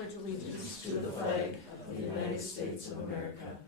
pledge allegiance to the flag of the United States of America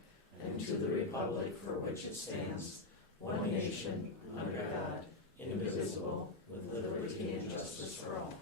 and to the republic for which it stands, one nation, under God, indivisible, with liberty and justice for all.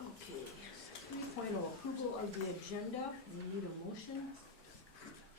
Okay, 3.0, approval of the agenda. We need a motion.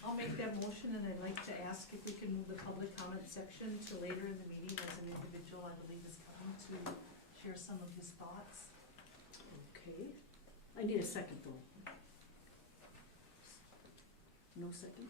I'll make that motion, and I'd like to ask if we can move the public comment section to later in the meeting, as an individual, I believe, is coming to share some of his thoughts. Okay, I need a second though. No second?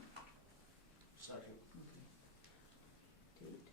Second. Tate.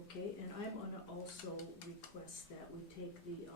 Okay, and I'm gonna also request that we take the,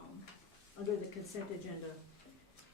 under the consent agenda,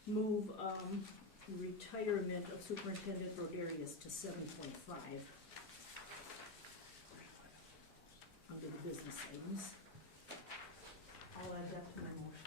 move, retirement of Superintendent Rodarius to 7.5 under the business items. I'll add that to my motion.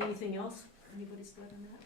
Anything else? Anybody's got on that?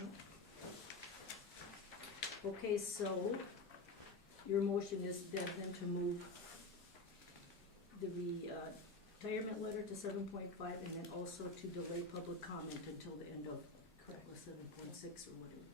No? Okay, so your motion is then to move the retirement letter to 7.5 and then also to delay public comment until the end of Correct. 7.6 or whatever.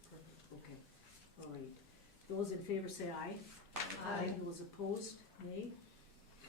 Okay, all right. Those in favor say aye. Aye. Those opposed, nay.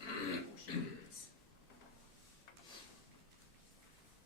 Motion carries.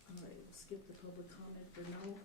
All right, we'll skip the public comment for now.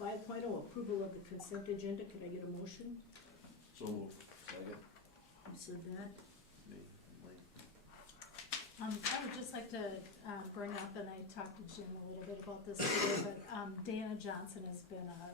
5.0, approval of the consent agenda. Can I get a motion? So moved. Second. Who said that? Me. Mike. I would just like to bring up, and I talked to Jim a little bit about this today, but Dana Johnson has been a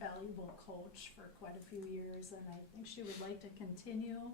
valuable coach for quite a few years, and I think she would like to continue.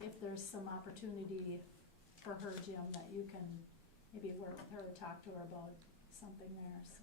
If there's some opportunity for her, Jim, that you can maybe work with her or talk to her about something there, so.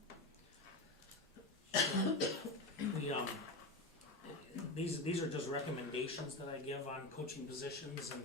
These are just recommendations that I give on coaching positions, and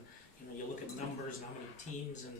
you look at numbers and how many teams, and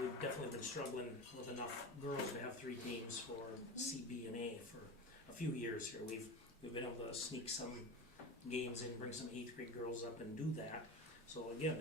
we've definitely been struggling with enough girls to have 3 teams for C, B, and A for a few years here. We've been able to sneak some games in, bring some 8th grade girls up and do that. So again,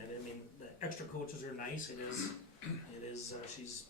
the extra coaches are nice. It is. She's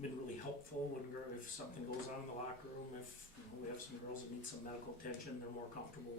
been really helpful when if something goes on in the locker room. If we have some girls that need some medical attention, they're more comfortable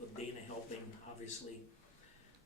with Dana helping, obviously.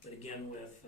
But again, with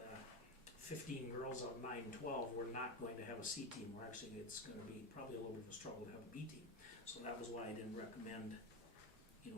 15 girls out of 9, 12, we're not going to have a C team. It's going to be probably a little bit of a struggle to have a B team. So that was why I didn't recommend,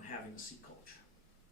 having a C coach.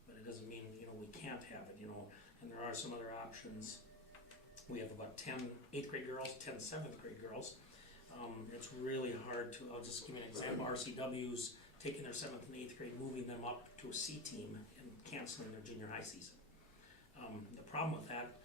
But it doesn't mean, we can't have it, and there are some other options. We have about 10 8th grade girls, 10 7th grade girls. It's really hard to, I'll just give you an example, RCW's taking their 7th and 8th grade, moving them up to a C team and canceling their junior high season. The problem with that,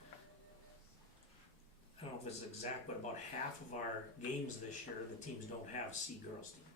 I don't know if it's exact, but about half of our games this year, the teams don't have C girls team.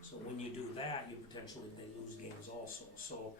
So when you do that, they lose games also. So,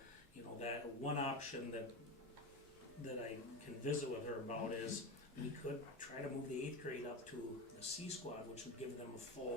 that one option that I can visit with her about is we could try to move the 8th grade up to the C squad, which would give them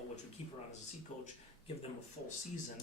which would keep her on as a C coach, give them a full season,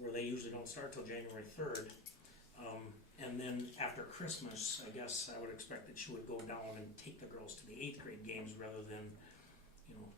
where they usually don't start till January 3rd. And then after Christmas, I guess I would expect that she would go down and take the girls to the 8th grade games rather than,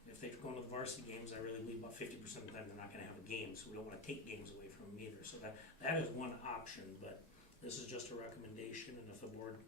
if they're going to the varsity games, I really believe about 50% of the time they're not going to have a game, so we don't want to take games away from them either. So that is one option, but this is just a recommendation, and if the board,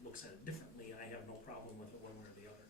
looks at it differently, I have no problem with it one way or the other.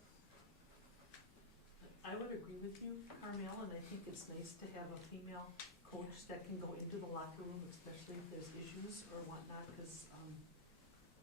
I would agree with you, Carmel, and I think it's nice to have a female coach that can go into the locker room, especially if there's issues or whatnot, because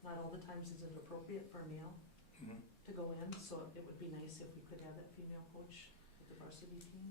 not all the times is it appropriate for a male to go in, so it would be nice if we could have that female coach with the varsity team.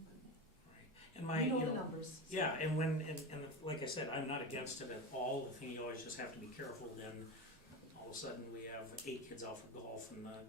Right. And my, the numbers. So. Yeah, and like I said, I'm not against it at all. The thing, you always just have to be careful. Then all of a sudden we have 8 kids out for golf, and a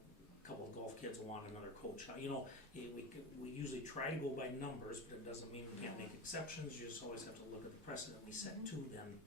couple of golf kids want another coach. We usually try to go by numbers, but it doesn't mean we can't make exceptions. You just always have to look at the precedent we set to them,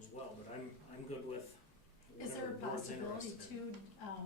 as well. But I'm good with. Is there a whatever the board's possibility interested too,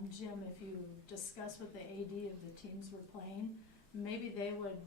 Jim, if you discuss with the AD of the teams we're playing, maybe they would,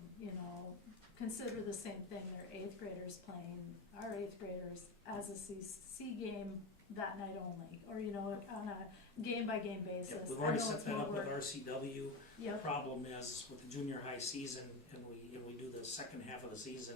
consider the same thing, their 8th graders playing our 8th graders as a C game that night only, or, you know, on a game-by-game basis. Yep, we've I already know set it's that more up with work. RCW. Yep, Problem is, with the junior high season, and we do the second half of the season,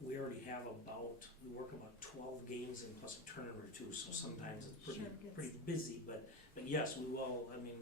we already have we work about 12 games and plus a tournament or two, so sometimes it's Sure, it gets- pretty busy, but yes, we will, I mean,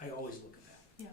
I always look at that.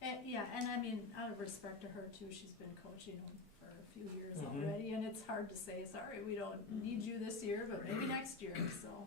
and, yeah, and I mean, out of respect to her too, she's been coaching them for a few years Mhm. already, and it's hard to say, sorry, we don't need you this year, but maybe next year, so.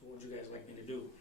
So what would you guys like me to do?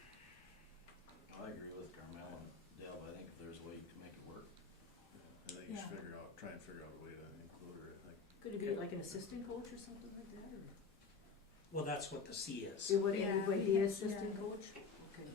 I agree with Carmel and Deb, I think if there's a way you can make it work. I think you should try and figure out a way to include her, I think. Could it be like an assistant coach or something like that, or? Well, that's what the C is. Yeah, Would he assistant yeah. coach? Okay.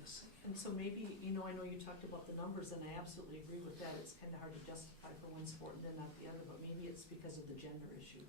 And so maybe, you know, I know you talked about the numbers, and I absolutely agree with that, it's kinda hard to justify for one sport and then not the other, but maybe it's because of the gender issue.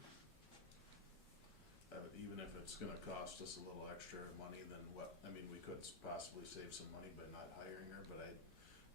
Even if it's gonna cost us a little extra money than what, I mean, we could possibly save some money by not hiring her, but I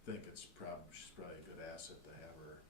think she's probably a good asset to have her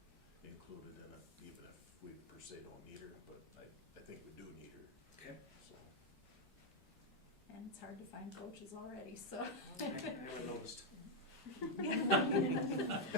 included in it, even if we per se don't need her, but I think we do need her, Okay. so. And it's hard to find coaches already, so. I haven't noticed.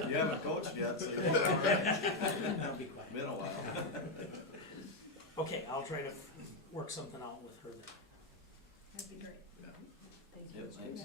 You haven't coached yet, so you're all right. I'll be quiet. Been a while. Okay, I'll try to work something out with her then. That'd be great. Thank you. Yep, thanks.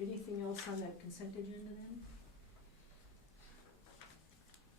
Anything else on that consent agenda then?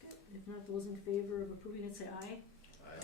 Good, if not, those in favor of approving it, say aye.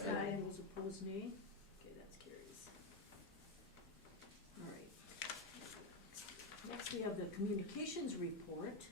I Those opposed, nay. Okay, that's carries. All right. Next, we have the communications report,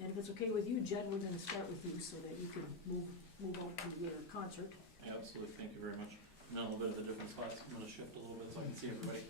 and if it's okay with you, Jed, we're gonna start with you so that you can move on to your concert. Yeah, absolutely, thank you very much. I'm in a little bit of a different spot, so I'm gonna shift a little bit so I can see everybody.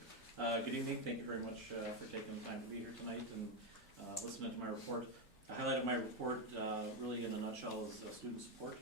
Good evening, thank you very much for taking the time to be here tonight and listening to my report. I highlighted my report really in a nutshell as student support.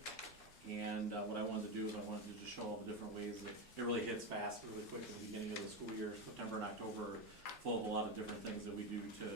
And what I wanted to do is I wanted to just show all the different ways that it really hits fast, really quick at the beginning of the school year. September and October are full of a lot of different things that we do to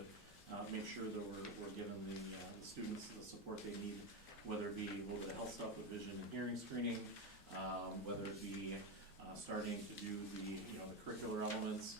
make sure that we're giving the students the support they need, whether it be a little bit of health stuff with vision and hearing screening, whether it be starting to do the curricular elements,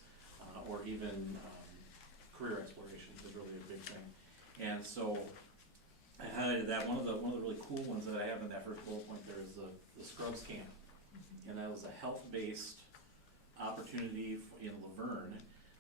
or even career explorations is really a big thing. And so I highlighted that. One of the really cool ones that I have in that first bullet point there is the Scrubs Camp. And that was a health-based opportunity in Laverne.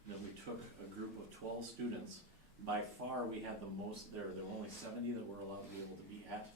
That we took a group of 12 students. By far we had the most there. There were only 70 that were allowed to be able to be at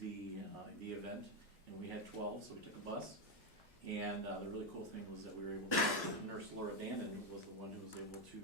the event. And we had 12, so we took a bus. And the really cool thing was that we were able to, Nurse Laura Dannon was the one who was able to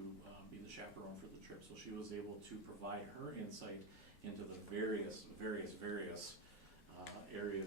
be the chaperone for the trip. So she was able to provide her insight into the various areas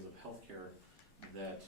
of healthcare that,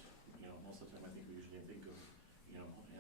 most of the time I think we usually think of,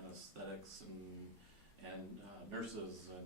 anesthetics and nurses and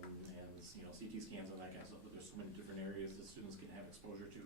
CT scans and that kind of stuff, but there's so many different areas that students can have exposure to,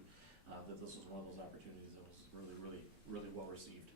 that this was one of those opportunities that was really well received.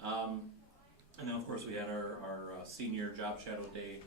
And then of course we had our senior job shadow day,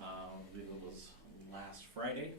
I believe it was last Friday.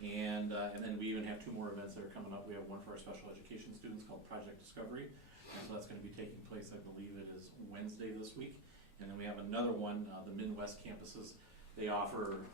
And then we even have 2 more events that are coming up. We have one for our special education students called Project Discovery. And so that's gonna be taking place, I believe it is Wednesday this week. And then we have another one, the Midwest campuses. They offer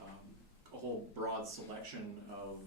a whole broad selection of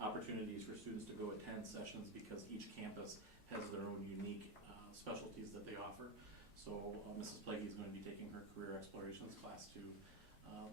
opportunities for students to go attend sessions because each campus has their own unique specialties that they offer. So Mrs. Plague is gonna be taking her career explorations class to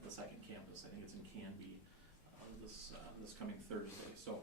the second campus. I think it's in Canby. This coming Thursday. So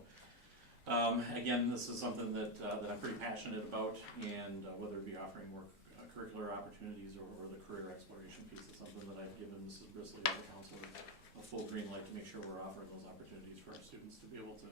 again, this is something that I'm pretty passionate about, and whether it be offering more curricular opportunities or the career exploration piece is something that I've given Mrs. Brisley as a counselor a full green light to make sure we're offering those opportunities for our students to be able to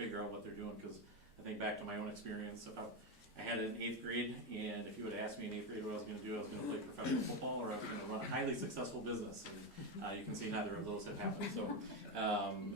figure out what they're doing, because I think back to my own experience of how I had it in 8th grade, and if you would asked me in 8th grade what I was going to do, I was going to play professional football or I was going to run a highly successful business, and you can see neither of those have happened. So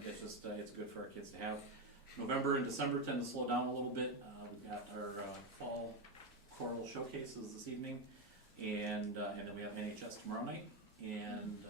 it's just it's good for our kids to have. November and December tend to slow down a little bit. We've got our fall choral showcases this evening, and then we have NHS tomorrow night, and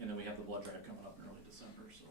then we have the blood drive coming up in early December. So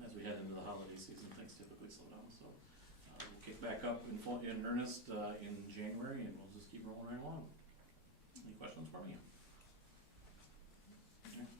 as we head into the holiday season, things typically slow down. So we'll kick back up in earnest in January, and we'll just keep rolling right along. Any questions for me?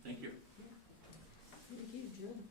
Thank you. Thank you, Jim.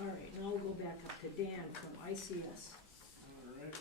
All right, now we'll go back up to Dan from ICS. Alright,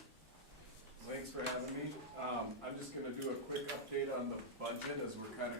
thanks for having me. I'm just gonna do a quick update on the budget as we're kinda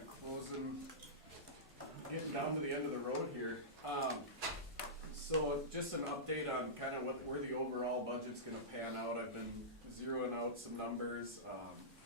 getting down to the end of the road here. So just an update on kinda where the overall budget's gonna pan out. I've been zeroing out some numbers.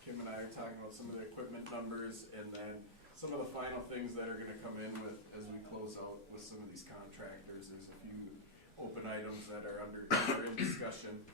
Kim and I are talking about some of the equipment numbers and then some of the final things that are gonna come in with, as we close out with some of these contractors. There's a few open items that are in discussion.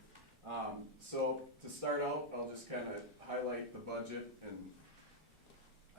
So to start out, I'll just kind of highlight the budget, and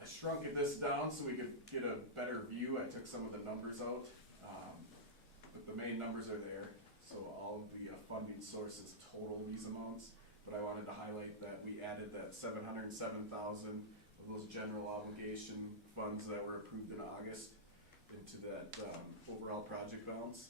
I shrunk this down so we could get a better view. I took some of the numbers out, but the main numbers are there. So all of the funding sources total these amounts, but I wanted to highlight that we added that $707,000 of those general obligation funds that were approved in August into that overall project balance.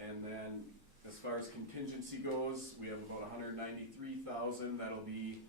And then as far as contingency goes, we have about $193,000 that'll be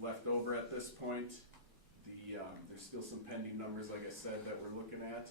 left over at this point. There's still some pending numbers, like I said, that we're looking at.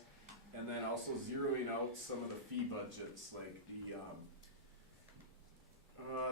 And then also zeroing out some of the fee budgets, like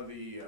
the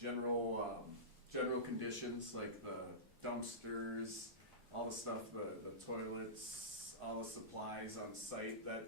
general conditions, like the dumpsters, all the stuff, the toilets, all the supplies on site that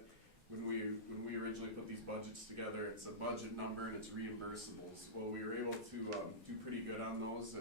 when we originally put these budgets together, it's a budget number and it's reimbursables. Well, we were able to do pretty good on those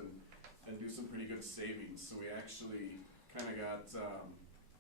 and do some pretty good savings. So we actually kind of got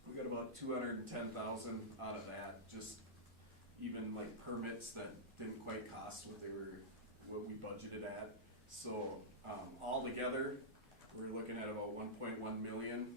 we got about $210,000 out of that, just even like permits that didn't quite cost what we budgeted at. So all together, we're looking at about 1.1 million,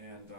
and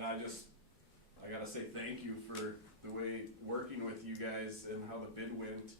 I gotta say thank you for the way working with you guys and how the bid went.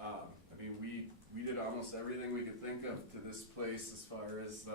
I mean, we did almost everything we could think of to this place as far as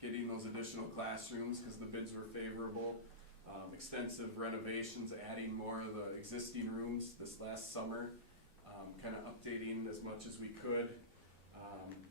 getting those additional classrooms because the bids were favorable. Extensive renovations, adding more of the existing rooms this last summer, kind of updating as much as we could.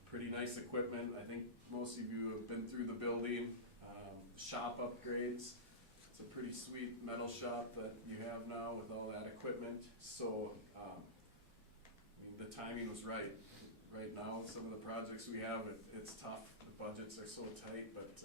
Pretty nice equipment. I think most of you have been through the building. Shop upgrades. It's a pretty sweet metal shop that you have now with all that equipment. So, I mean, the timing was right. Right now, some of the projects we have, it's tough. The budgets are so tight, but,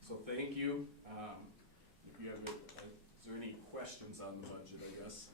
so thank you. If you have, is there any questions on the budget, I guess?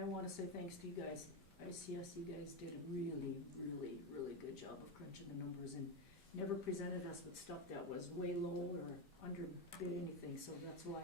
I want to say thanks to you guys. ICS, you guys did a really, really, really good job of crunching the numbers and never presented us with stuff that was way low or underbid anything. So that's why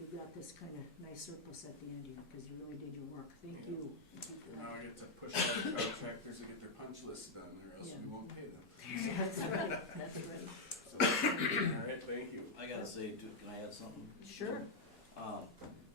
we've got this kind of nice surplus at the end here, because you really did your work. Thank you. Thank you for Now that. I get to push all the contractors to get their punch list done, or else we won't pay them. That's right, that's right. So, all right, thank you. I gotta say too, can I add something? Sure.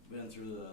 Been through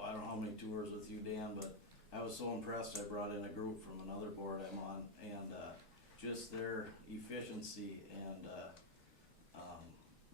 I don't know how many tours with you, Dan, but I was so impressed, I brought in a group from another board I'm on, and just their efficiency and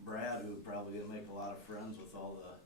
Brad, who probably didn't make a lot of friends with all the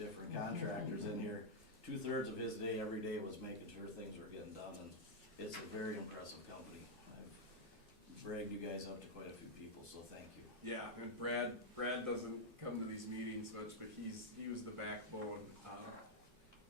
different contractors in here. 2/3 of his day every day was making sure things were getting done, and it's a very impressive company. I've bragged you guys up to quite a few people, so thank you. Yeah, and Brad doesn't come to these meetings much, but he was the backbone.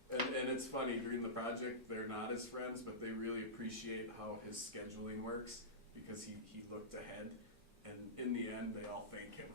And it's funny, during the project, they're not his friends, but they really appreciate how his scheduling works, because he looked ahead, and in the end, they all thank him.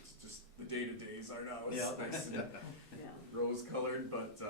It's just, the day-to-days are now, it's Yeah. nice and Yeah. rose-colored, but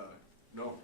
no,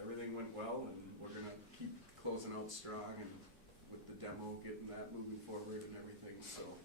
everything went well, and we're gonna keep closing out strong, and with the demo, getting that moving forward and everything, so,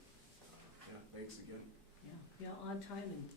yeah, thanks again. Yeah, on time and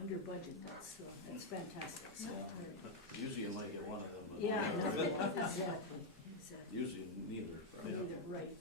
under budget, that's fantastic, so. Usually you might get one of them, but. Yeah, exactly. Usually neither. Neither, right,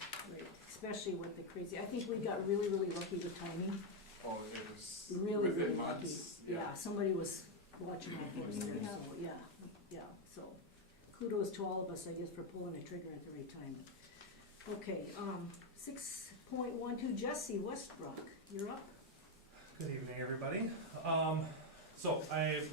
especially with the crazy, I think we got really, really lucky with timing, Oh, it was really, really within lucky. months, Yeah, somebody was watching out for us there, so, yeah, so kudos to all of us, I guess, for pulling the trigger at the right time. Okay, 6.12, Jesse Westbrook, you're up. Good evening, everybody. So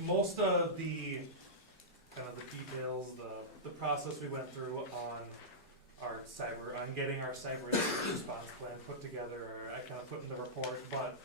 most of the kind of the details, the process we went through on getting our cyber incident response plan put together, or I kind of put in the report, but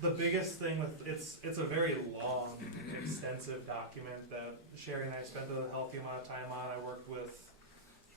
the biggest thing with, it's a very long, extensive document that Sherry and I spent a healthy amount of time on. I worked with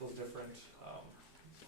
those different,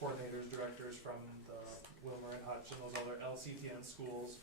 coordinators, directors from the Wilmer and Hutch and those other LCTN schools.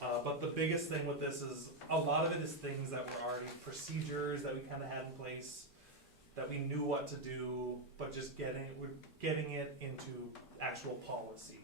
But the biggest thing with this is, a lot of it is things that were already procedures that we kinda had in place, that we knew what to do, but just getting it into actual policy.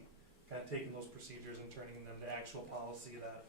Kinda taking those procedures and turning them to actual policy that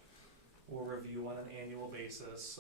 we'll review on an annual basis.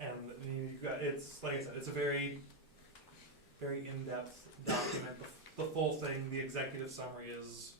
And you got, it's, like I said, it's a very, very in-depth document. The full thing, the executive summary is,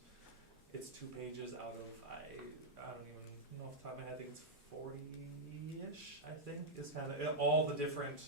it's 2 pages out of, I don't even know off the top of my head, I think it's 40-ish, I think, is kind of all the different,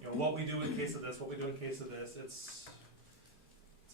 you know, what we do in case of this, what we do in case of this. It's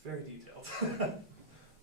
very detailed.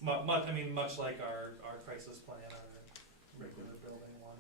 Much like our crisis plan, our regular building one.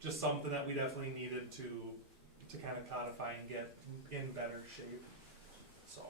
Just something that we definitely needed to kind of codify and get in better shape. So,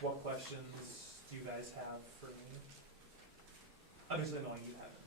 what questions do you guys have for me? Obviously, knowing you haven't,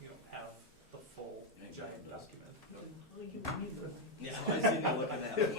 you don't have the full giant document. Well, you do. Yeah, I see you looking at it.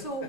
So,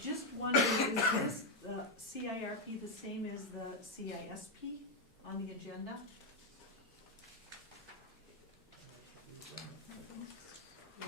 just wondering, is this, the CIRP the same as the CISP on the agenda?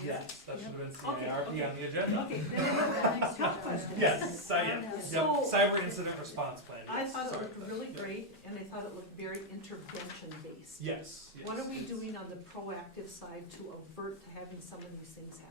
Yes, that should have been Okay, CIRP okay. on the agenda. Okay, then tough question. Yes, So- cyber incident response plan, I yes, thought it sorry. looked really great, and I thought it looked very intervention-based. Yes, What are we yes. doing on the proactive side to avert to having some of these things happen?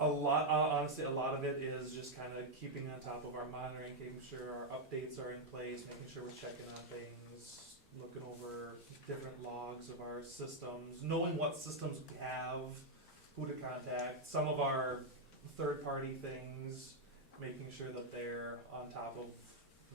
Honestly, a lot of it is just kind of keeping on top of our monitoring, making sure our updates are in place, making sure we're checking on things, looking over different logs of our systems, knowing what systems we have, who to contact, some of our third-party things, making sure that they're on top of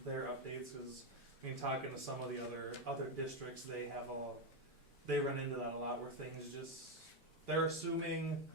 their updates, because, talking to some of the other districts, they run into that a lot, where things just, they're assuming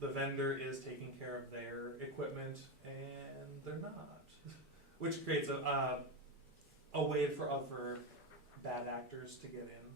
the vendor is taking care of their equipment, and they're not. Which creates a way for other bad actors to get in.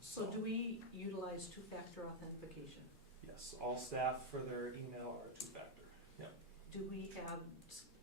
So do we utilize two-factor authentication? Yes, all staff for their email are two-factor. Do we have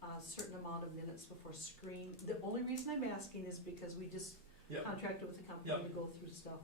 a certain amount of minutes before screen? The only reason I'm asking is because we just Yep. contracted with a company Yep. to go through stuff,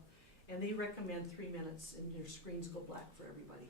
and they recommend 3 minutes and your screens go black for everybody.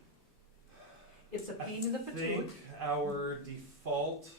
It's a pain in the I patoot. think our default,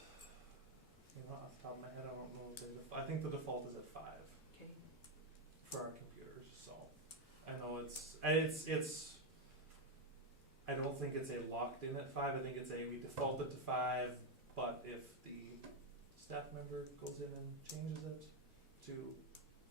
off the top of my head, I don't know I think the default is at 5 Okay, for our computers, so. I know it's, I don't think it's a locked in at 5, I think it's we defaulted to 5, but if the staff member goes in and changes it to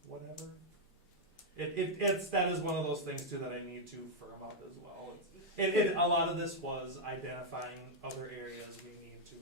whatever, that is one of those things too that I need to firm up as well. A lot of this was identifying other areas we need to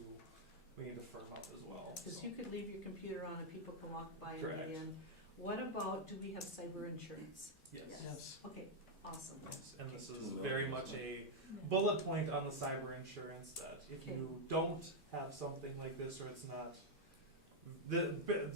firm up as well. because so. you could leave your computer on and people can walk by and Correct. get in. What about, do we have cyber insurance? Yes. Okay, awesome. Yes, and this is $2 million, very much a bullet point on the cyber insurance, that if you don't have something like this, or it's not,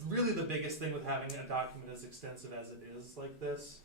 really the biggest thing with having a document as extensive as it is like this,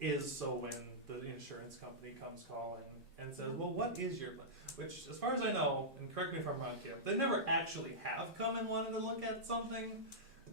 is so when the insurance company comes calling and says, well, what is your, which, as far as I know, and correct me if I'm wrong, Kip, they never actually have come and wanted to look at something,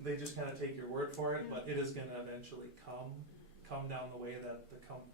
they just kind of take your word for it, but it is gonna eventually come down the way that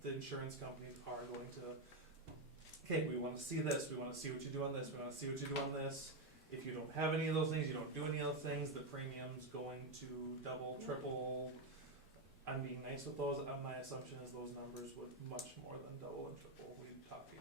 the insurance companies are going to, okay, we wanna see this, we wanna see what you do on this, we wanna see what you do on this. If you don't have any of those things, you don't do any of those things, the premium's going to double, triple. I'm being nice with those, my assumption is those numbers would much more than double and triple, we're talking.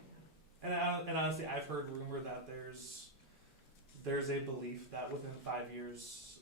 And honestly, I've heard rumor that there's a belief that within 5 years,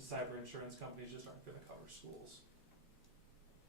cyber insurance companies just aren't gonna cover schools.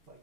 Like,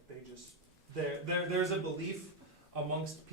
there's a belief amongst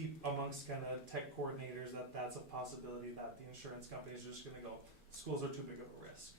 kind of tech coordinators that that's a possibility, that the insurance company is just gonna go, schools are too big of a risk.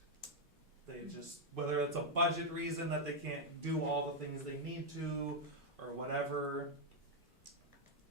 They just, whether it's a budget reason that they can't do all the things they need to, or whatever.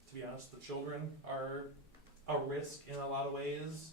To be honest, the children are a risk in a lot of ways.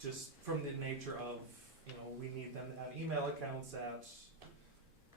just from the nature of, we need them to have email accounts at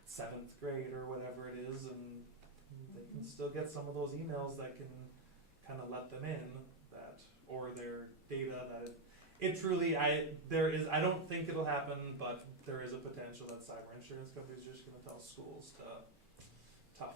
7th grade or whatever it is, and they can still get some of those emails that can kind of let them in that, or their data that it truly, I don't think it'll happen, but there is a potential that cyber insurance companies are just gonna tell schools to tough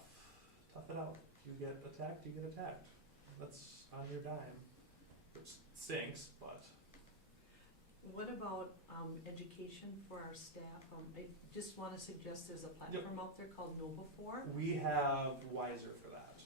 it out. If you get attacked, you get attacked. That's on your dime, which stinks, but. What about, education for our staff? I just wanna suggest there's a platform out there called KnowBe4. We have Wiser for that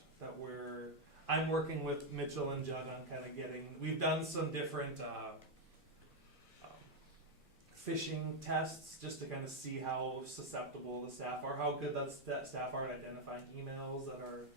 I'm working with Mitchell and Judd on kind of we've done some different, phishing tests just to kind of see how susceptible the staff are, how good that staff are at identifying emails that are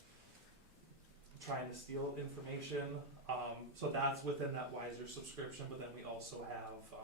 trying to steal information. So that's within that Wiser subscription, but then we also have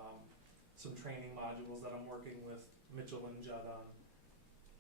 some training modules that I'm working with Mitchell and Judd on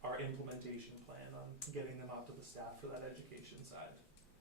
our implementation plan on getting them out to the staff for that education side.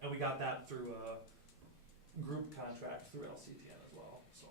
And we got that through a group contract through LCTN as well, so.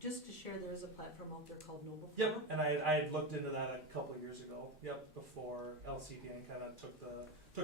Just to share, there's a platform out there called KnowBe4. Yep, and I had looked into that a couple of years ago, before LCTN kind of took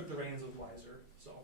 the reins with Wiser, so.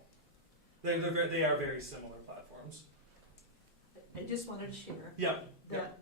They are very similar platforms. I just wanted to share.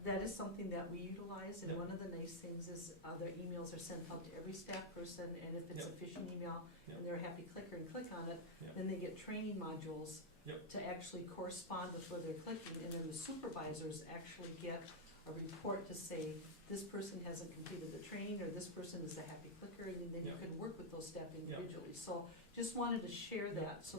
That is something that we utilize, and one of the nice things is their emails are sent out to every staff person, and if it's a phishing email and they're a happy clicker and click on it, then they get training modules to actually correspond with where they're clicking, and then the supervisors actually get a report to say, this person hasn't completed the training, or this person is a happy clicker, and then you can work with those staff individually. So just wanted to share that, so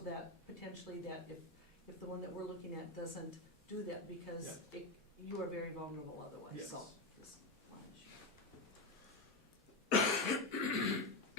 that potentially that if the one that we're looking at doesn't do that, because you are very vulnerable otherwise, Yes. so just wanted to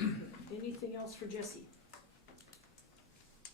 share. Anything else for Jesse?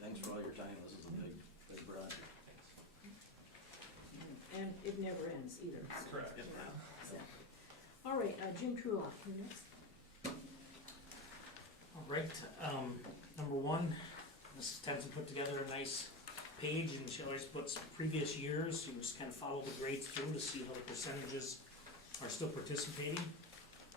Thanks for all your time, this is a big project. And it never ends either. So, Correct. yeah, exactly. All right, Jim Trulock, you next. All right, number one, Mrs. Tenson put together a nice page, and she always puts previous years, you just kind of follow the grades through to see how the percentages are still participating.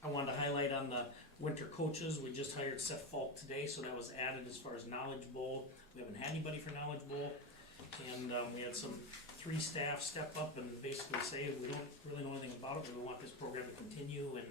I wanted to highlight on the winter coaches, we just hired Seth Falk today, so that was added as far as Knowledge Bowl. We haven't had anybody for Knowledge Bowl, and we had some 3 staff step up and basically say, we don't really know anything about it, but we want this program to continue, and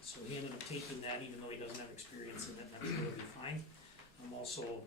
so he ended up taking that, even though he doesn't have experience in it, and I'm sure he'll be fine. Also,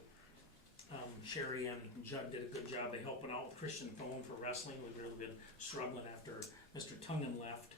Sherry and Judd did a good job of helping out with Christian Thone for wrestling. We've really been struggling after Mr. Tungen left,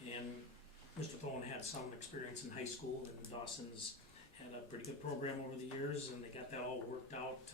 and Mr. Thone had some experience in high school, and Dawson's had a pretty good program over the years, and they got that all worked out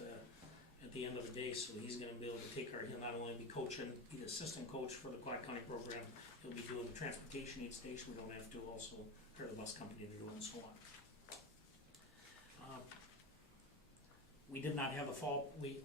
at the end of the day, so he's gonna be able to he'll not only be coaching, be the assistant coach for the Quad County program, he'll be doing the transportation each station, we don't have to also hire the bus company to do it and so on. We did not have a fall, we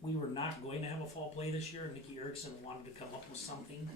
were not going to have a fall play this year. Nikki Erickson wanted to come up with something,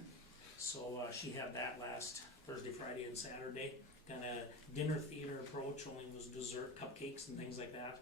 so she had that last Thursday, Friday, and Saturday. Kind of dinner theater approach, only was dessert, cupcakes, and things like that.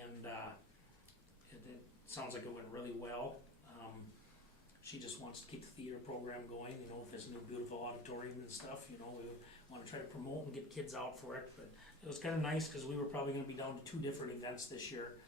And it sounds like it went really well. She just wants to keep the theater program going, with this new beautiful auditorium and stuff. We want to try to promote and get kids out for it. But it was kind of nice because we were probably going to be down to 2 different events this year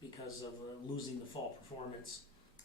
because of losing the fall performance.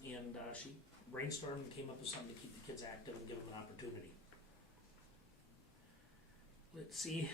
And she brainstormed and came up with something to keep the kids active and give them an opportunity. Let's see,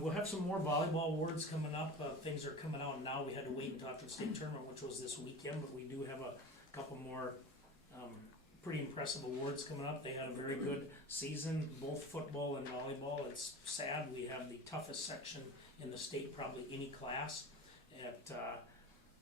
we'll have some more volleyball awards coming up. Things are coming out now. We had to wait until after the state tournament, which was this weekend, but we do have a couple more pretty impressive awards coming up. They had a very good season, both football and volleyball. It's sad, we have the toughest section in the state, probably any class.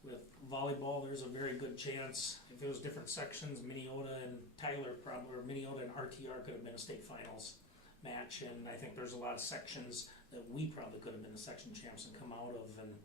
With volleyball, there's a very good chance, if it was different sections, Minneota and Tyler probably, or Minneota and RTR could have been a state finals match, and I think there's a lot of sections that we probably could have been the section champs and come out of, and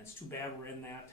it's too bad we're in that,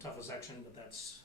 toughest section, but that's,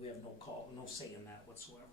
we have no say in that whatsoever.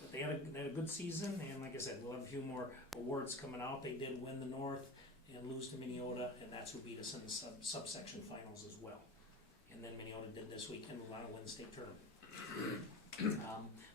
But they had a good season, and like I said, we'll have a few more awards coming out. They did win the North and lose to Minneota, and that's who beat us in the subsection finals as well. and then Minneota did this weekend, we're gonna win the state tournament.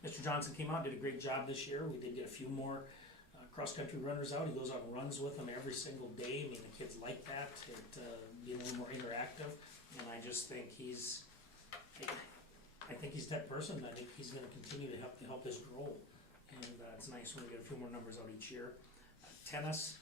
Mr. Johnson came out, did a great job this year, we did get a few more cross-country runners out, he goes out and runs with them every single day, I mean, the kids like that, being a little more interactive, and I just think I think he's that person, I think he's gonna continue to help this grow, and it's nice when we get a few more numbers out each year. Tennis,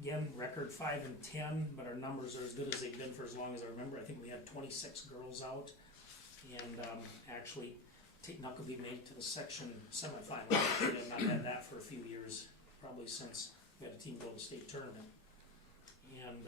again, record 5 and 10, but our numbers are as good as they've been for as long as I remember. I think we had 26 girls out, and actually, Tate Knuckleby made it to the section semifinal. We have not had that for a few years, probably since we had a team go to the state tournament. And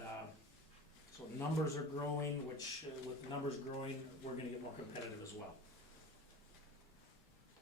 so numbers are growing, which with numbers growing, we're going to get more competitive as well.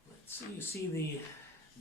Let's see, you see the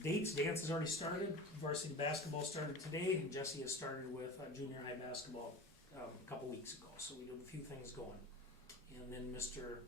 dates. Dance has already started. Varsity basketball started today. Jesse has started with junior high basketball a couple weeks ago. So we do a few things going. And then Mr.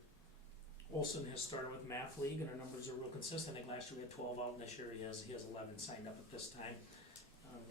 Olson has started with Math League, and our numbers are real consistent. I think last year we had 12 out, and this year he has 11 signed up at this time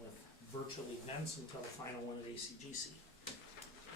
with virtual events until the final one at ACGC.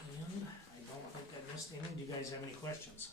And I don't think I missed any. Do you guys have any questions?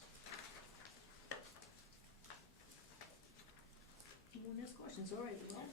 No one has questions, all right, well,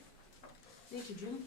thank you, Jim.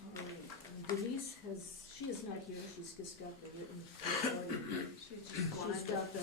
All right, Denise she is not here, she's just got the written report. She's got the,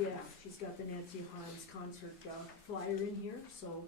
yeah, she's got the Nancy Hans concert flyer in here, so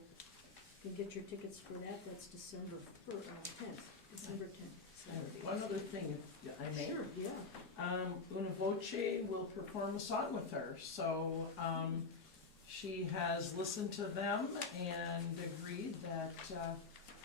you can get your tickets for that, that's December 10th, December 10th. Saturday. One other thing, if I may. Sure, yeah. Una Voce will perform a song with her, so she has listened to them and agreed that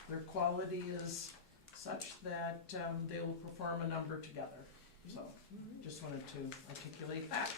their quality is such that they will perform a number together. So, just wanted to articulate that.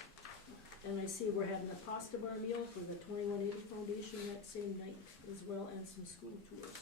And I see we're having a pasta bar meal for the 2180 Foundation that same night as well, and some school tours.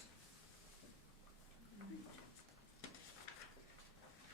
All right.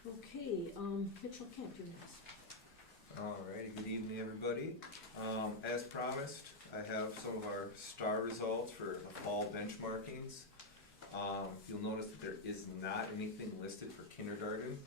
Okay, Mitchell Kent, you're next. Alrighty, good evening, everybody. As promised, I have some of our star results for the fall benchmarkings. You'll notice that there is not anything listed for kindergarten.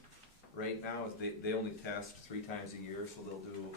Right now, they only test 3 times a year, so they'll do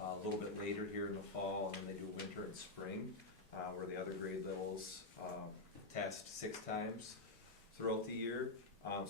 a little bit later here in the fall, and then they do winter and spring, where the other grade levels test 6 times throughout the year.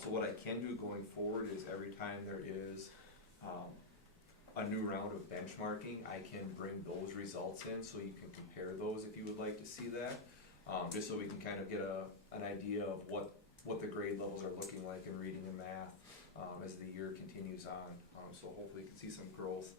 So what I can do going forward is every time there is a new round of benchmarking, I can bring those results in so you can compare those if you would like to see that. Just so we can kind of get an idea of what the grade levels are looking like in reading and math as the year continues on. So hopefully you can see some growth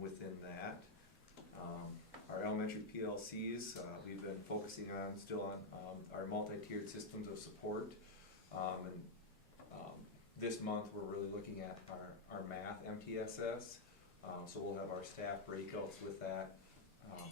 within that. Our elementary PLCs, we've been focusing still on our multi-tiered systems of support. This month we're really looking at our math MTSS. So we'll have our staff breakouts with that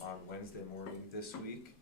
on Wednesday morning this week.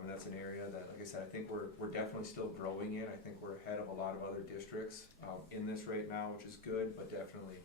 And that's an area that, like I said, I think we're definitely still growing in. I think we're ahead of a lot of other districts in this right now, which is good, but definitely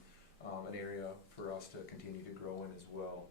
an area for us to continue to grow in as well.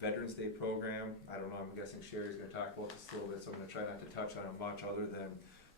Veterans Day program, I don't know, I'm guessing Sherry's gonna talk about this a little bit, so I'm gonna try not to touch on it much other than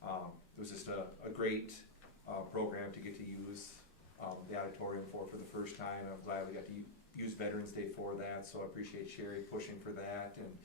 it was just a great program to get to use the auditorium for the first time. I'm glad we got to use Veterans Day for that, so I appreciate Sherry pushing for that, and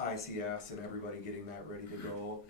ICS and everybody getting that ready to go.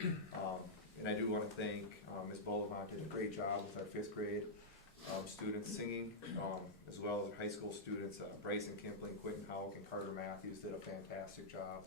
And I do want to thank Ms. Bolavant, did a great job with our 5th grade students singing, as well as our high school students. Bryson Kimpling, Quentin Houck, and Carter Matthews did a fantastic job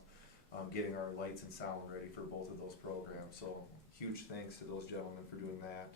getting our lights and sound ready for both of those programs. So huge thanks to those gentlemen for doing that.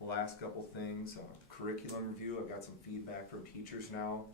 Last couple things, curriculum review. I've got some feedback from teachers now,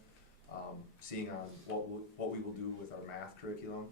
seeing on what we will do with our math curriculum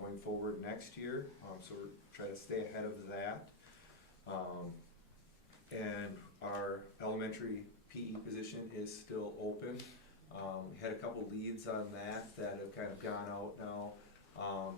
going forward next year. So we're trying to stay ahead of that. And our elementary PE position is still open. We had a couple leads on that have kind of gone out now,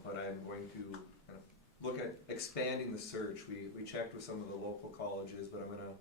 but I'm going to look at expanding the search. We checked with some of the local colleges, but I'm going to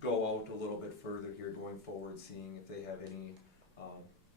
go out a little bit further here going forward, seeing if they have any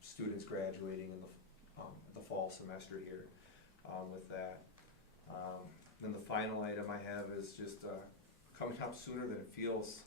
students graduating in the fall semester here with that. Then the final item I have is just coming up sooner than it feels.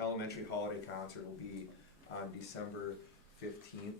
elementary holiday concert will be on December 15th.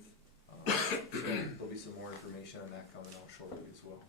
So there'll be some more information on that coming out shortly as well.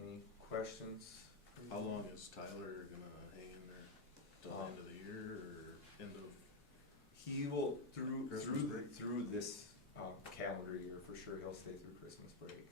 Any questions? How long is Tyler gonna hang in there? Till the end of the year or end of? He will, through Christmas break? through this calendar year, for sure, he'll stay through Christmas break.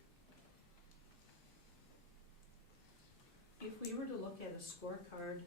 If we were to look at a scorecard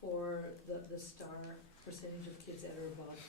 for the star percentage of kids that are above,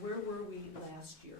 where were we last year?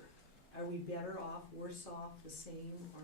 Are we better off, worse off, the same, or?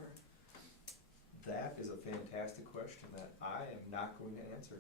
That is a fantastic question that I am not going to answer.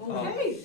Okay.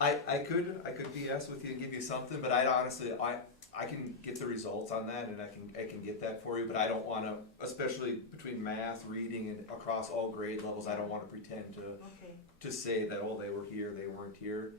I could BS with you and give you something, but I honestly, I can get the results on that and I can get that for you, but I don't wanna, especially between math, reading, and across all grade levels, I don't wanna pretend Okay. to say that, oh, they were here, they weren't here.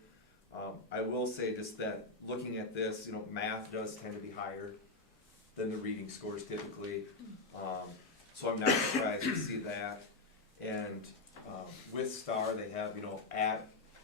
I will say just that, looking at this, math does tend to be higher than the reading scores typically. So I'm not surprised to see that. And with STAR, they have,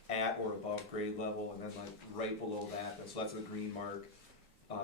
at or above grade level, and then like right below that, and so that's the green mark.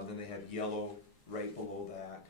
Then they have yellow right below that,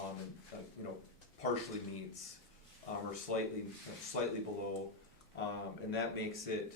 and partially meets, or slightly below, and that makes it,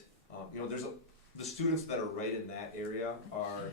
the students that are right in that area are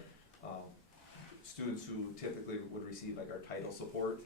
students who typically would receive like our title support.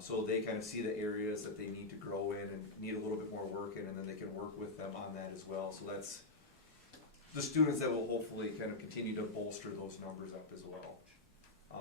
So they kind of see the areas that they need to grow in and need a little bit more work in, and then they can work with them on that as well. So that's the students that will hopefully kind of continue to bolster those numbers up as well.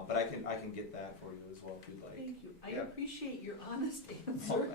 But I can get that for you as well if you'd like. Thank you. I Yeah. appreciate your honest Oh, answer.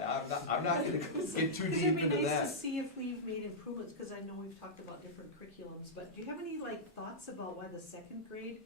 I'm not gonna get too deep into It'd be nice that. to see if we've made improvements, cause I know we've talked about different curriculums, but do you have any thoughts about why the second grade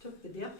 took the dip?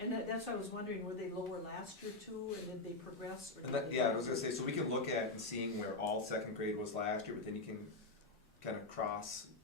And that's why I was wondering, were they lower last year too, and did they progress? Or And did that, they- yeah, I was gonna say, so we can look at and seeing where all second grade was last year, but then you can kind of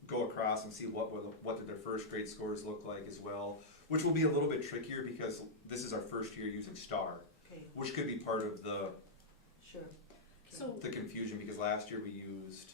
go across and see what did their first grade scores look like as well, which will be a little bit trickier because this is our first year using STAR, Okay, which could be part of the sure. Okay. So, confusion, because last year we used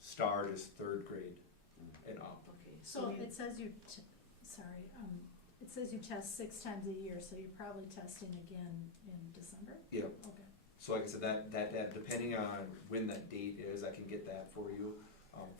STAR just third grade and up. Okay, so it says it says you test 6 times a year, so you're probably testing again in December? Yeah. Okay. So like I said, that depending on when that date is, I can get that for you,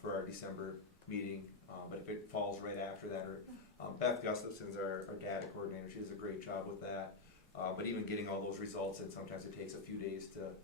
for our December meeting. But if it falls right after that, or, Beth Gustafson's our data coordinator, she does a great job with that. But even getting all those results in, sometimes it takes a few days to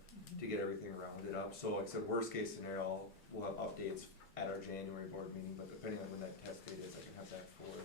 get everything rounded up. So like I said, worst case scenario, we'll have updates at our January board meeting, but depending on when that test date is, I can have that for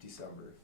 December.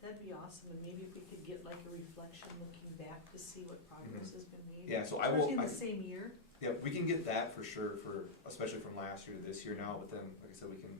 That'd be awesome, and maybe if we could get like a reflection looking back to see what progress has been made. Yeah, so I will- Especially in the same year. Yeah, we can get that for sure, especially from last year to this year now, but then, like I said, we can,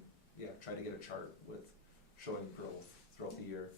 try to get a chart with showing growth throughout the year.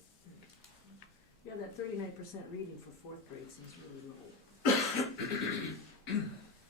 Yeah, that 39% reading for fourth grade seems really low.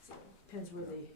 So, depends where they,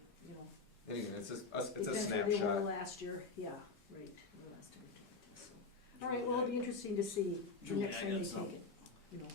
And again, it's a depends where they were snapshot. last year, yeah, right, the last time we took the test, so. All right, well, it'll be interesting to see the Julie, next I time got they some. take it,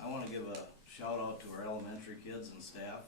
I wanna give a shout out to our elementary kids and staff.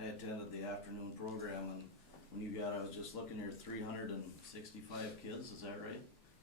I attended the afternoon program, and when you got, I was just looking here, 365 kids, is that right?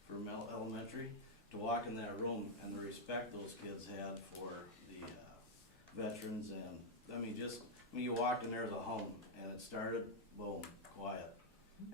For elementary, to walk in that room and the respect those kids had for the veterans, and you walked in there as a home, and it started, boom, quiet,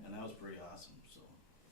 and that was pretty awesome. So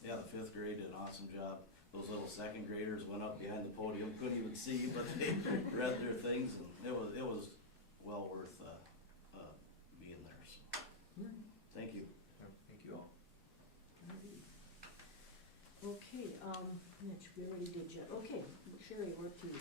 yeah, the fifth grade did an awesome job. Those little second graders went up behind the podium, couldn't even see, but they read their things, and it was well worth being there, so, thank you. Yeah, thank you all. Okay, Mitch, we already did yet, okay, Sherry, we're to you.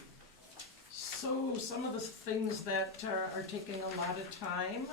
So some of the things that are taking a lot of time,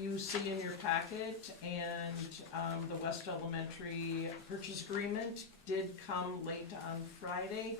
you see in your packet, and the West Elementary purchase agreement did come late on Friday.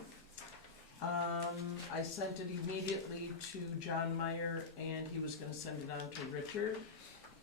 I sent it immediately to John Meyer, and he was gonna send it on to Richard.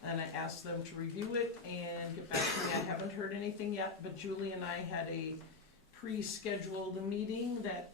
And I asked them to review it and get back to me. I haven't heard anything yet, but Julie and I had a pre-scheduled meeting that,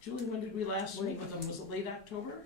Julie, when did we last meet with them? Was it late October?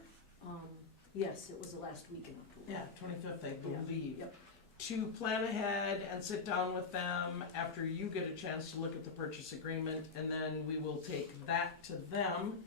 Yes, it was the last week in October. Yeah, 25th, I Yeah, believe. yep. to plan ahead and sit down with them after you get a chance to look at the purchase agreement, and then we will take that to them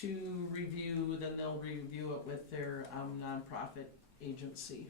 to review, then they'll review it with their nonprofit agency.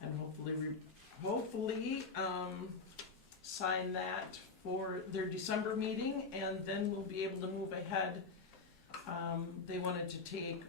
And hopefully sign that for their December meeting, and then we'll be able to move ahead. They wanted to take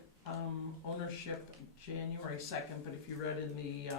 ownership January 2nd, but if you read in the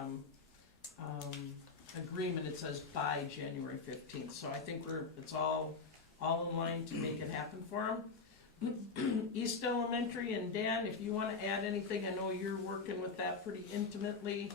agreement, it says by January 15th. So I think it's all in line to make it happen for them. East Elementary, and Dan, if you want to add anything, I know you're working with that pretty intimately.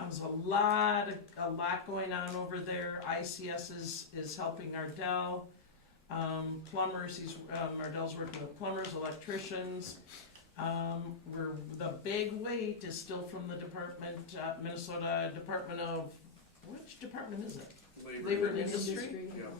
There's a lot going on over there. ICS is helping Ardell. Plumbers, Ardell's working with plumbers, electricians. The big weight is still from the department, Minnesota Department of, which department is it? Labor and Industry? Yeah.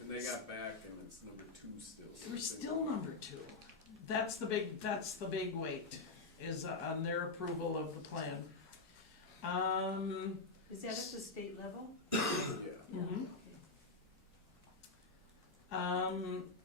And they got back and it's number 2 still. So We're still number 2. That's the big weight, is on their approval of the plan. Is that at the state level? Yeah.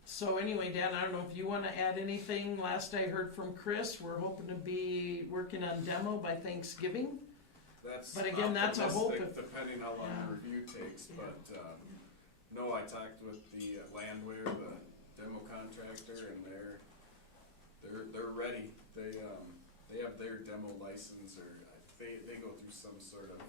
So anyway, Dan, I don't know if you want to add anything. Last I heard from Chris, we're hoping to be working on demo by Thanksgiving. That's But again, that's a hope optimistic, if- depending how long Yeah. the review takes, but, no, I talked with the Landwehr, the demo contractor, and they're ready. They have their demo license, or they go through some sort of,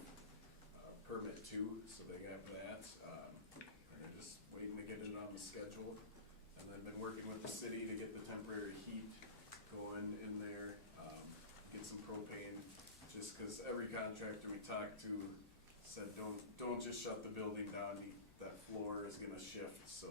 permit too, so they have that. And they're just waiting to get it on the schedule, and then been working with the city to get the temporary heat going in there, get some propane. Just cause every contractor we talked to said, don't just shut the building down, that floor is gonna shift, so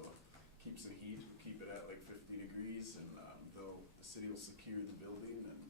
keeps the heat, keep it at like 50 degrees, and, the city will secure the building, and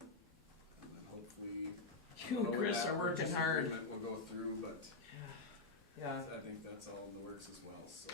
then hopefully. You and Chris are working hard. We'll go through, but Yeah. I think that's all in the works as well, so.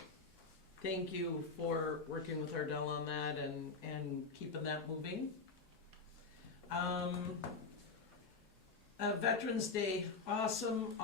Thank you for working with Ardell on that and keeping that moving. Veterans Day, awesome.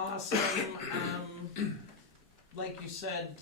Like you said,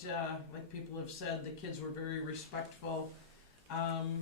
like people have said, the kids were very respectful. I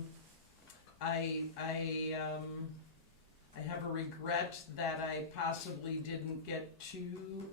have a regret that I possibly didn't get to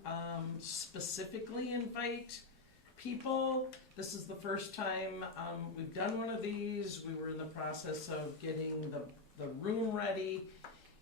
specifically invite people. This is the first time we've done one of these. We were in the process of getting the room ready,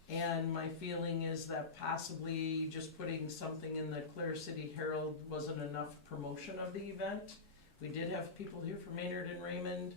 and my feeling is that possibly just putting something in the Clear City Herald wasn't enough promotion of the event. We did have people here from Maynard and Raymond,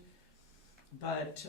but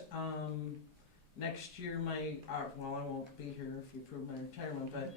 next year well, I won't be here if you approve my retirement, but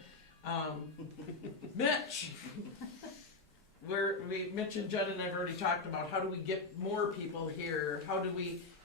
Mitch! Mitch and Judd and I have already talked about how do we get more people here,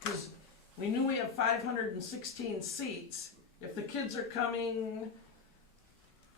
because we knew we have 516 seats. If the kids are coming,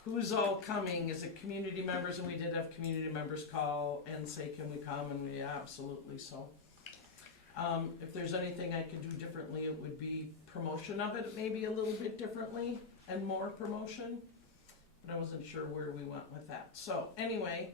who's all coming? Is it community members? And we did have community members call and say, can we come? And we absolutely so. If there's anything I could do differently, it would be promotion of it maybe a little bit differently and more promotion. But I wasn't sure where we went with that. So anyway,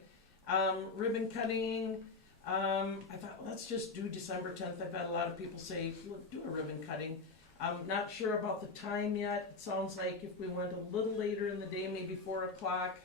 ribbon cutting. I thought, let's just do December 10th. I've had a lot of people say, do a ribbon cutting. I'm not sure about the time yet. It sounds like if we went a little later in the day, maybe 4 o'clock,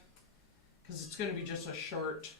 because it's going to be just a short.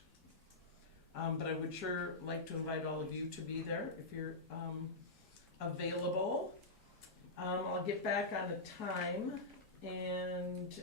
But I would sure like to invite all of you to be there if you're available. I'll get back on the time, and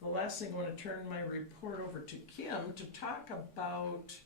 the last thing I want to turn my report over to Kim to talk about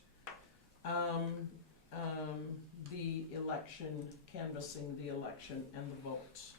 the election, canvassing the election and the votes.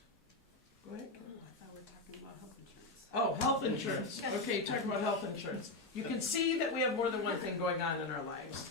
Go ahead. Oh, I thought we were talking about health insurance. Oh, health insurance. Okay, talk about health insurance. You can see that we have more than one thing going on in our lives.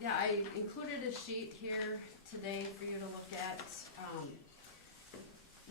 Yeah, I included a sheet here today for you to look at.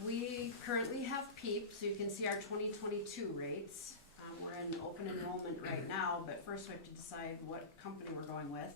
We currently have PEEP, so you can see our 2022 rates. We're in open enrollment right now, but first we have to decide what company we're going with.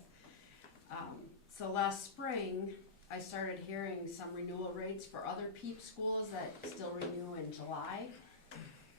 So last spring, I started hearing some renewal rates for other PEEP schools that still renew in July.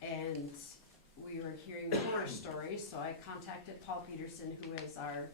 And we were hearing horror stories, so I contacted Paul Peterson, who is our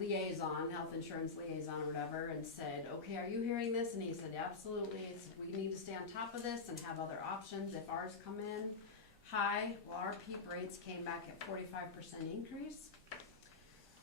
liaison, health insurance liaison or whatever, and said, okay, are you hearing this? And he said, absolutely. He said, we need to stay on top of this and have other options if ours come in high. Well, our PEEP rates came back at 45% increase.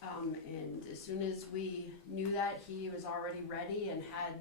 And as soon as we knew that, he was already ready and had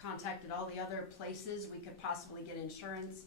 contacted all the other places we could possibly get insurance,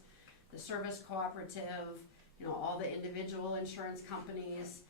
the service cooperative, all the individual insurance companies.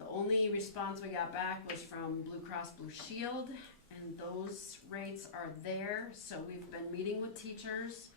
The only response we got back was from Blue Cross Blue Shield, and those rates are there. So we've been meeting with teachers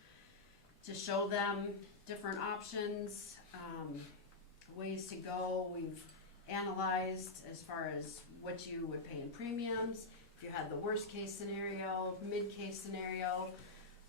to show them different options, ways to go. We've analyzed as far as what you would pay in premiums, if you had the worst case scenario, mid case scenario,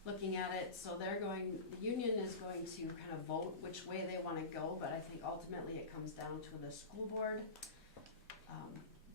looking at it. So the union is going to kind of vote which way they want to go, but I think ultimately it comes down to the school board.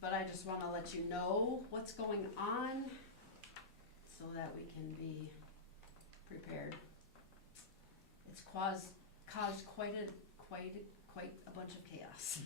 But I just want to let you know what's going on so that we can be prepared. It's caused quite a bunch of chaos.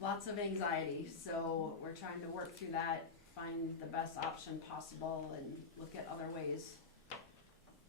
Lots of anxiety, so we're trying to work through that, find the best option possible, and look at other ways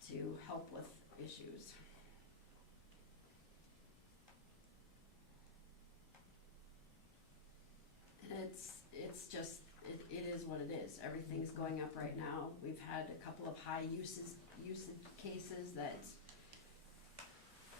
to help with issues. And it is what it is. Everything's going up right now. We've had a couple of high usage cases that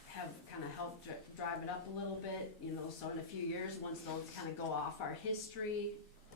have kind of helped drive it up a little bit, so in a few years, once those kind of go off our history,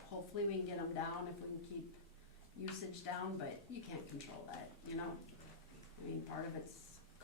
hopefully we can get them down if we can keep usage down, but you can't control that, I mean, part of it's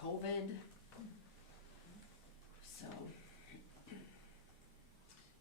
COVID, so.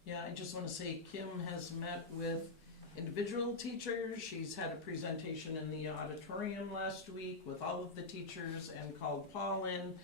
Yeah, I just wanna say Kim has met with individual teachers. She's had a presentation in the auditorium last week with all of the teachers and called Paul in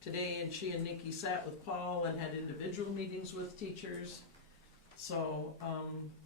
today, and she and Nikki sat with Paul and had individual meetings with teachers. So,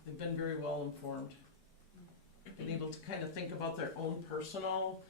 they've been very well informed. Been able to kind of think about their own personal,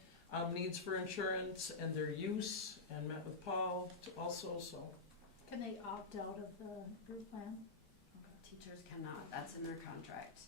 needs for insurance and their use, and met with Paul also, so. Can they opt out of the group plan? Teachers cannot, that's in their contract.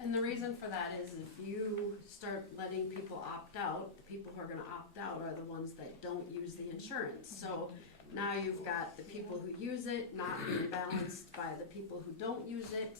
And the reason for that is if you start letting people opt out, the people who are gonna opt out are the ones that don't use the insurance. So now you've got the people who use it not being balanced by the people who don't use it,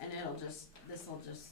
and this'll just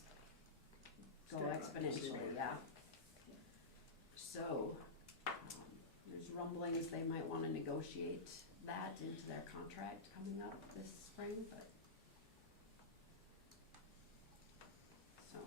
go exponentially, yeah. So, there's rumblings they might wanna negotiate that into their contract coming up this spring, but. So.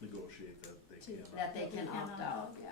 Negotiate that they can. That they can opt out, yeah.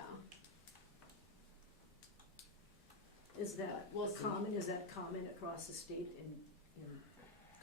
Is that We'll see. common, across the state in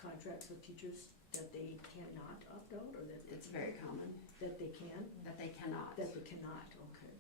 contracts with teachers, that they cannot opt out, or that? It's very common, That they can? that they cannot, That they cannot, okay.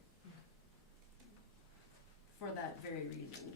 for that very reason.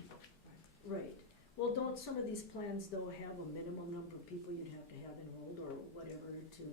Right. Well, don't some of these plans though have a minimum number of people you'd have to have enrolled or whatever to?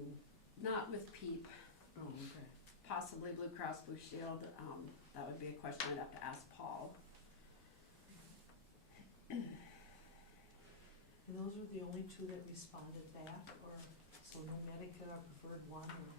Not with PEEP, Oh, okay. possibly Blue Cross Blue Shield, that would be a question I'd have to ask Paul. And those are the only two that responded back, or, so no Medicare preferred one, or?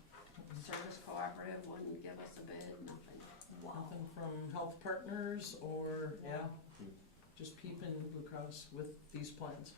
Service cooperative wouldn't give us a bid, nothing. Nothing from Health Partners or, yeah, Wow. just PEEP and Blue Cross with these plans.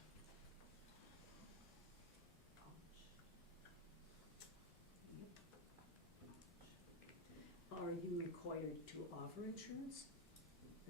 Are you required to offer insurance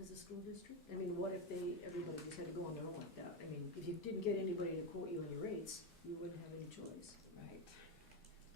as a school district? I mean, what if everybody just had to go on their own like that? I mean, if you didn't get anybody to quote you on your rates, you wouldn't have any choice. Right.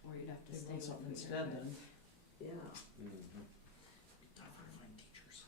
Or you'd have to They stay want with something me instead or then. Yeah. Mhm. Tougher to find teachers.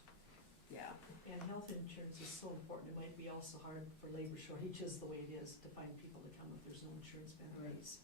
Yeah, And health insurance is so important, it might be also hard for labor shortages the way it is to find people to come if there's no insurance benefits.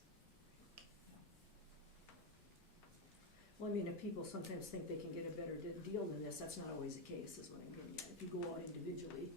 Well, I mean, if people sometimes think they can get a better deal than this, that's not always the case, is what I'm getting at. If you go out individually,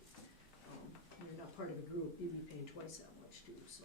you're not part of a group, you'd be paying twice that much too, so.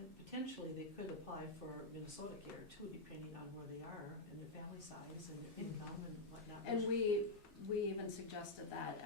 And potentially, they could apply for Minnesota Care too, depending on where they are, and their family size, and their income and whatnot. and we we even suggested that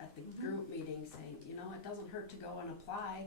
at the group meeting, saying, you know, it doesn't hurt to go and apply,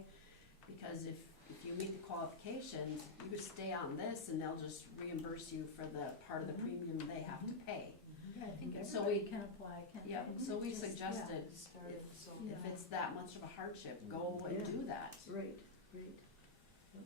because if you meet the qualifications, you could stay on this and they'll just reimburse you for the part of the premium they have to pay. Yeah, I think So everybody we- can apply, can't they? Yeah, so we Just- yeah. suggested, Started, so. Yeah. if it's that much of a hardship, go and Yeah. do that. Right, right.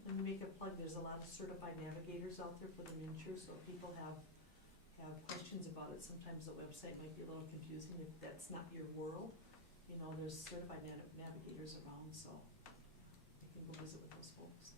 And make a plug, there's a lot of certified navigators out there for the miniature, so if people have questions about it, sometimes the website might be a little confusing if that's not your world. You know, there's certified navigators around, so you can go visit with those folks.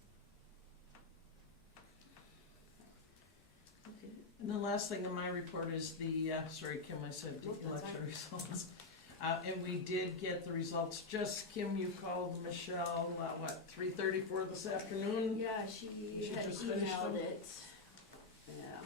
Okay. And the last thing in my report is the, sorry, Kim, I said Nope, that's election all right. results. And we did get the results, just, Kim, you called Michelle, what, 3:34 this afternoon? Yeah, she She had just finished emailed them? it. Yeah.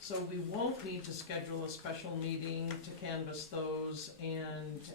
So we won't need to schedule a special meeting to canvass those, and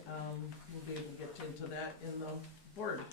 we'll be able to get into that in the board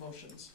motions.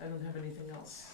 I don't have anything else.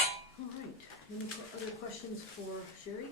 All right, any other questions for Sherry?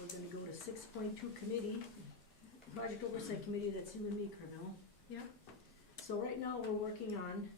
We're gonna go to 6.2 committee, project oversight committee, that's you and me, Carmel. Yep. So right now, we're working on,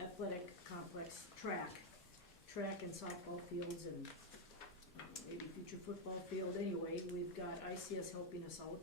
athletic complex track and softball fields and maybe future football field. Anyway, we've got ICS helping us out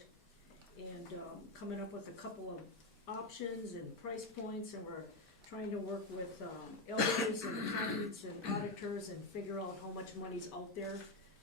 and, coming up with a couple of options and price points, and we're trying to work with, elders and accountants and auditors and figure out how much money's out there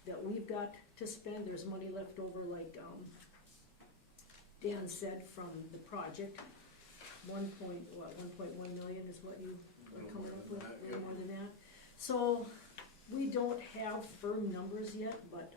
that we've got to spend. There's money left over, like, Dan said, from the project. 1.1 million is what you are Little coming more up than with, that, a little yep. more than that. So, we don't have firm numbers yet, but,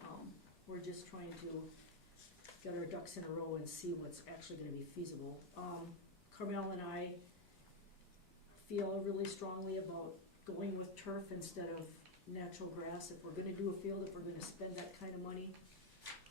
we're just trying to get our ducks in a row and see what's actually gonna be feasible. Carmel and I feel really strongly about going with turf instead of natural grass. If we're gonna do a field, if we're gonna spend that kind of money,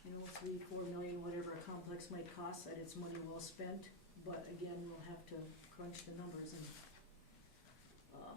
you know, 3-4 million, whatever a complex might cost, that it's money well spent. But again, we'll have to crunch the numbers and,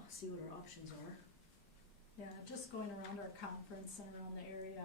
see what our options are. Yeah, just going around our conference and around the area,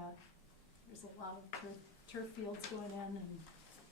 there's a lot of turf fields going in and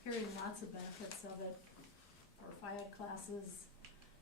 hearing lots of benefits of it for FIAD classes.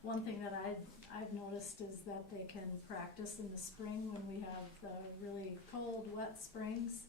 One thing that I've noticed is that they can practice in the spring when we have the really cold, wet springs.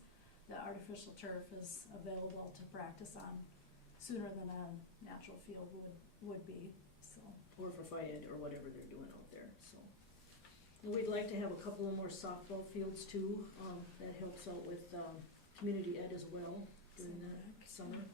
The artificial turf is available to practice on sooner than a natural field would be, so. Or for FIAD or whatever they're doing out there, so. We'd like to have a couple of more softball fields too, that helps out with, community ed as well during the summer.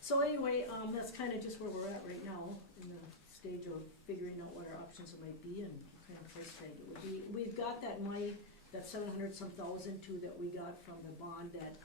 So anyway, that's kinda just where we're at right now, in the stage of figuring out what our options might be and what kind of price tag it would be. We've got that money, that 700-some thousand too, that we got from the bond that,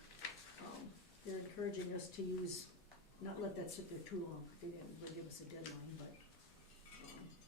they're encouraging us to use, not let that sit there too long, they didn't really give us a deadline, but,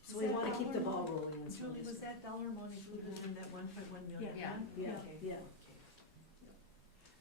so we wanna keep the ball rolling and so. Julie, was that dollar amount included in that 1.1 million? Yeah. Yeah, Okay. yeah.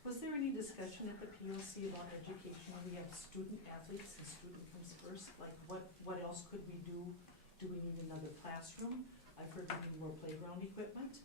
Was there any discussion at the POC about education? We have student athletes and student comes first, like what else could we do? Do we need another classroom? I've heard we need more playground equipment,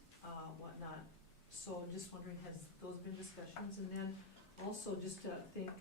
whatnot. So I'm just wondering, has those been discussions? And then also just to think,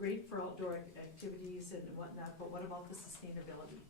great for outdoor activities and whatnot, but what about the sustainability?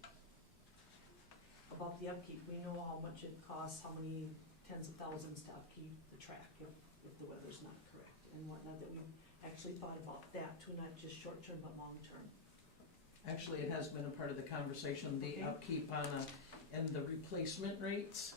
About the upkeep, we know how much it costs, how many tens of thousands to upkeep the track if the weather's not correct and whatnot, that we've actually thought about that too, not just short-term but long-term. Actually, it has been a part of the conversation, the Okay. upkeep and the replacement rates,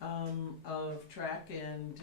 of track and,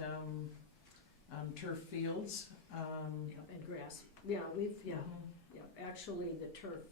turf fields. Yeah, and grass. Yeah, yeah, actually, the turf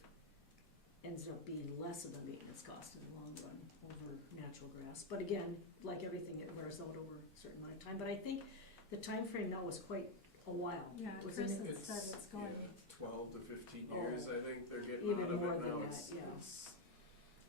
ends up being less of a maintenance cost in the long run over natural grass. But again, like everything, it wears out over a certain amount of time. But I think the time frame now is quite a while. Yeah, wasn't Chris it? had said it's going, yeah, 12 to 15 Oh, years, I think they're getting even out of more it than now. that, It's, yeah. it's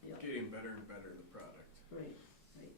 Yeah. getting better and better, the product. Right, right.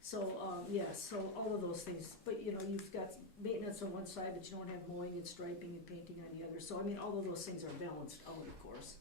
So, yeah, so all of those things, but you know, you've got maintenance on one side, but you don't have mowing and striping and painting on the other. So, I mean, all of those things are balanced out, of course.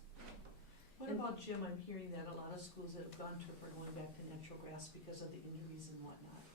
What And- about gym? I'm hearing that a lot of schools that have gone to are going back to natural grass because of the injuries and whatnot.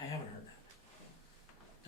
I haven't heard that.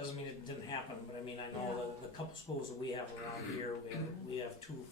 doesn't mean it didn't happen, but I mean, I know the couple schools that we have around here, we have two,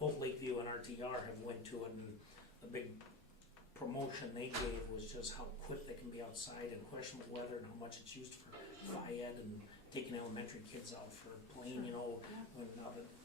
both Lakeview and RTR have went to it, and the big promotion they gave was just how quick they can be outside in questionable weather and how much it's used for Phi-Ed and taking elementary kids out for playing, you know,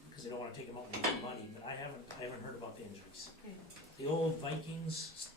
because they don't wanna take them out in the muddy, but I haven't heard about the injuries. Okay. The old Vikings,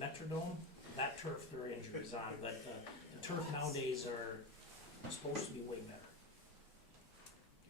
Metrodome, that turf there are injuries on, but, the turf nowadays are supposed to be way better.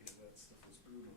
Yeah, that stuff was brutal.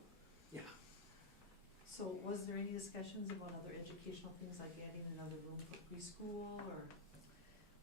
So was there any discussions about other educational things like adding another room for preschool or?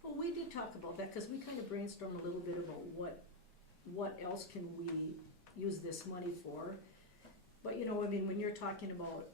Well, we did talk about that, cause we kind of brainstormed a little bit about what else can we use this money for? But you know, I mean, when you're talking about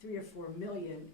3 or 4 million,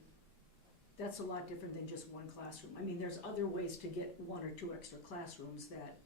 that's a lot different than just one classroom. I mean, there's other ways to get 1 or 2 extra classrooms that,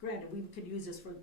granted, we could use this for,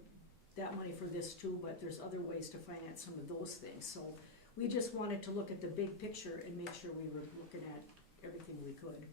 that money for this too, but there's other ways to finance some of those things. So we just wanted to look at the big picture and make sure we were looking at everything we could.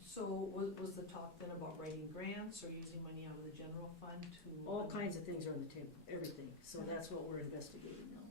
So was the talk then about writing grants or using money out of the general fund to? All kinds of things are on the table, everything. So that's what we're investigating now.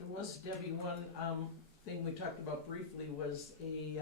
There was, Debbie, one, thing we talked about briefly was a,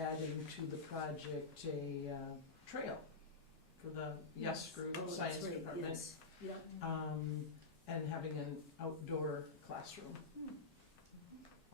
adding to the project a, trail for the YES group, Oh, that's science right, department. yes. Yeah. And having an outdoor classroom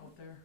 out there.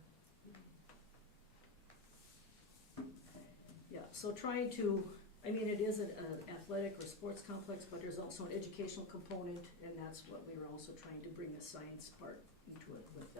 Yeah, so trying to, I mean, it is an athletic or sports complex, but there's also an educational component, and that's what we were also trying to bring the science part into it with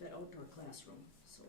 that outdoor classroom, so.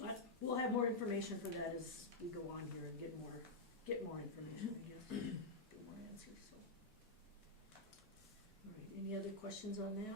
But we'll have more information for that as we go on here and get more information, I guess, get more answers, so. All right, any other questions on that?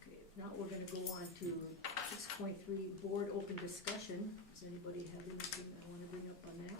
Okay, if not, we're gonna go on to 6.3, board open discussion. Does anybody have anything I wanna bring up on that?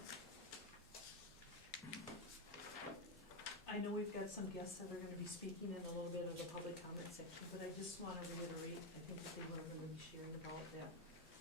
I know we've got some guests that are gonna be speaking in a little bit of the public comment section, but I just wanna reiterate, I think that they were gonna be sharing about that.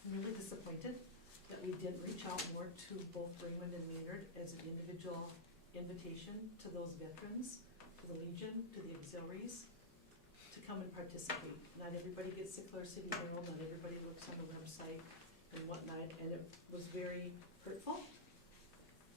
I'm really disappointed that we didn't reach out more to both Raymond and Maynard as an individual invitation to those veterans, to the Legion, to the auxiliaries, to come and participate. Not everybody gets the Sickler City Herald, not everybody looks on the website and whatnot, and it was very hurtful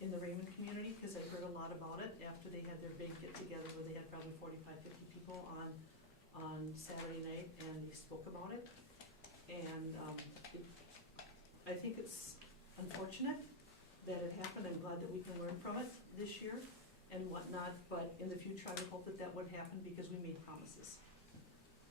in the Raymond community, cause I heard a lot about it after they had their big get-together where they had probably 45, 50 people on Saturday night, and they spoke about it. And, I think it's unfortunate that it happened. I'm glad that we can learn from it this year and whatnot, but in the future, I would hope that that wouldn't happen because we made promises.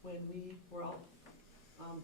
When we were out,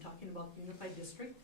talking about the unified district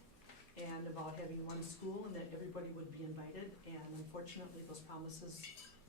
and about having one school and that everybody would be invited, and unfortunately, those promises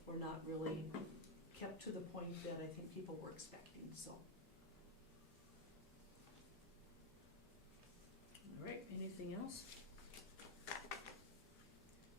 were not really kept to the point that I think people were expecting, so. All right, anything else?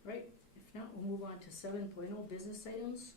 Right, if not, we'll move on to 7.0 business items.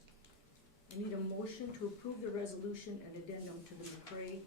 I need a motion to approve the resolution and addendum to the McCray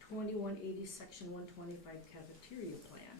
2180 Section 125 cafeteria plan.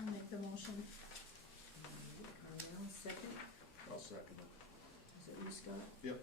I'll make the motion. Carmel, second. I'll second it. Is that you, Scott? Yep.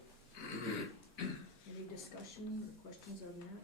Any discussion or questions on that?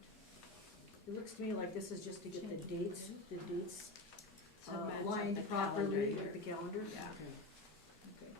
It looks to me like this is just to get the dates So match up aligned the calendar properly here. with the calendar? Yeah. Okay. Okay.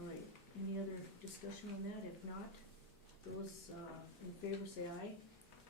All right, any other discussion on that? If not, those in favor say aye.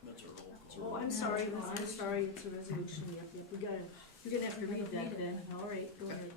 That's a roll Oh, call. I'm No, sorry, it's a it's a resolution, yep, you're gonna have to read that then, all right, go ahead.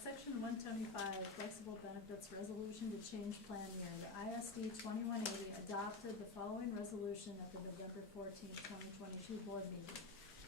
Section 125, flexible benefits resolution to change plan year. The ISD 2180 adopted the following resolution at the November 14th, 2022 board meeting.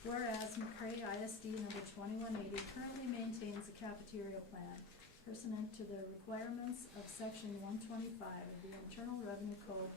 Whereas McCray ISD number 2180 currently maintains a cafeteria plan pursuant to the requirements of section 125 of the Internal Revenue Code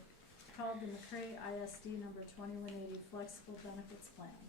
called the McCray ISD number 2180 Flexible Benefits Plan.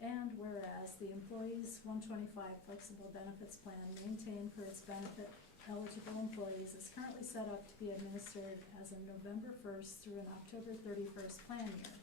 And whereas the employees 125 Flexible Benefits Plan maintained for its benefit eligible employees is currently set up to be administered as a November 1st through an October 31st plan year.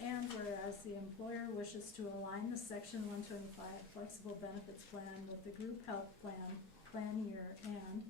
And whereas the employer wishes to align the section 125 flexible benefits plan with the group health plan year, and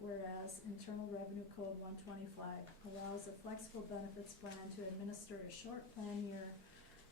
whereas Internal Revenue Code 125 allows a flexible benefits plan to administer a short plan year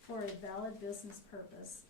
for a valid business purpose.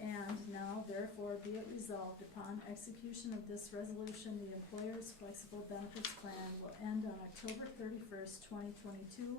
And now therefore be it resolved, upon execution of this resolution, the employer's flexible benefits plan will end on October 31st, 2022.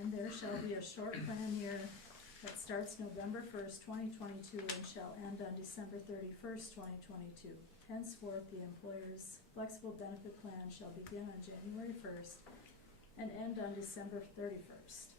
And there shall be a short plan year that starts November 1st, 2022 and shall end on December 31st, 2022. Henceforth, the employer's flexible benefit plan shall begin on January 1st and end on December 31st.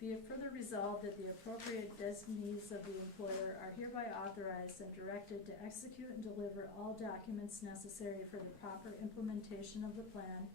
Be it further resolved that the appropriate designees of the employer are hereby authorized and directed to execute and deliver all documents necessary for the proper implementation of the plan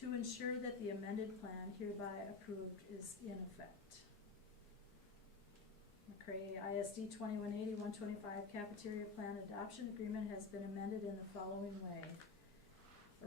to ensure that the amended plan hereby approved is in effect. McCray ISD 2180-125 cafeteria plan adoption agreement has been amended in the following way.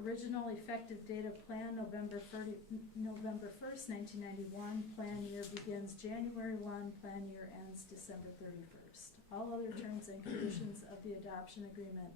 Original effective date of plan November 1st, 1991. Plan year begins January 1. Plan year ends December 31st. All other terms and conditions of the adoption agreement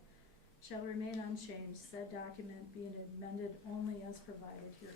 shall remain unchanged, said document being amended only as provided here.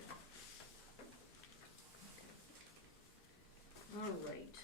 All right.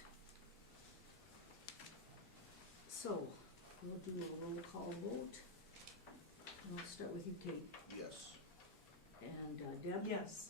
So, we'll do a roll call vote. And I'll start with you, Kate. Yes. And Deb? Yes.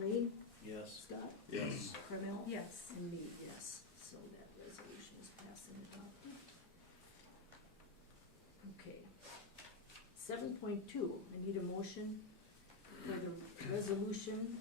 Lane? Yes. Scott? Yes. Carmel? Yes. And me, yes. So that resolution is passed and adopted. Okay. 7.2, I need a motion for the resolution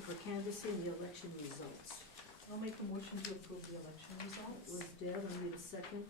for canvassing the election results. I'll make a motion to approve the election results. Was Deb, I need a second.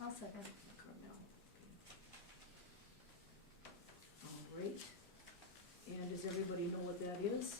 I'll second. Carmel. All right. And does everybody know what that is?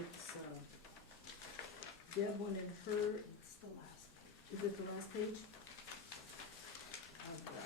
It's, Deb wanted her, It's the last page. is it the last page? Of the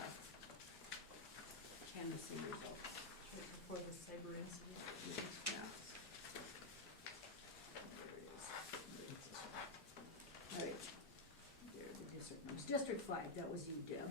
canvassing results. Right before the cyber incident. Yeah. All right. There, the district numbers. District 5, that was you, Deb.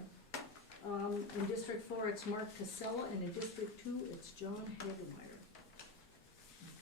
In District 4, it's Mark Casella, and in District 2, it's John Hagemeyer.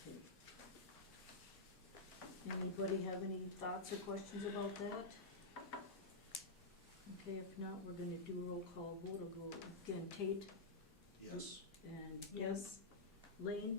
Okay. Anybody have any thoughts or questions about that? Okay, if not, we're gonna do a roll call vote. I'll go again, Tate Yes. and Deb. Yes. Lane,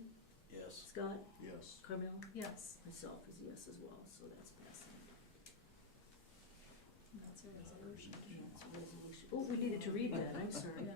Yes. Scott, Yes. Carmel, Yes. myself is yes as well, so that's passing. That's a resolution. And that's a resolution. Oh, we needed to read that, I'm sorry. Yeah.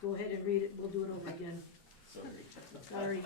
Go ahead and read it, we'll do it over again. Sorry. Sorry.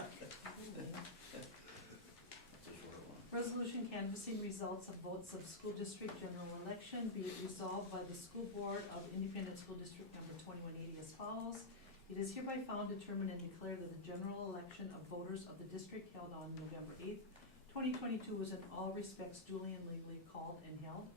Resolution canvassing results of votes of school district general election be it resolved by the school board of Independent School District number 2180 as follows. It is hereby found, determined, and declared that the general election of voters of the district held on November 8th, 2022 was in all respects duly and legally called and held.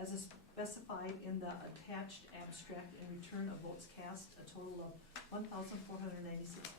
As is specified in the attached abstract, in return of votes cast, a total of 1,496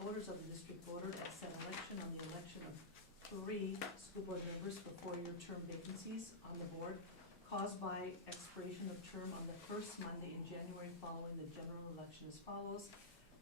voters of the district voted at said election on the election of 3 school board members for 4-year term vacancies on the board caused by expiration of term on the first Monday in January following the general election as follows.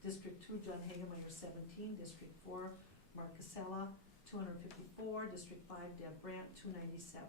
District 2, John Hagemeyer, 17. District 4, Mark Casella, 254. District 5, Deb Brandt, 297.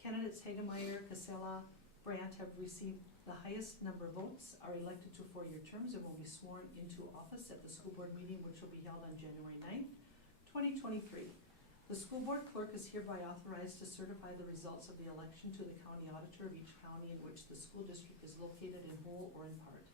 Candidates Hagemeyer, Casella, Brandt have received the highest number of votes, are elected to 4-year terms, and will be sworn into office at the school board meeting, which will be held on January 9th, 2023. The school board clerk is hereby authorized to certify the results of the election to the county auditor of each county in which the school district is located in whole or in part.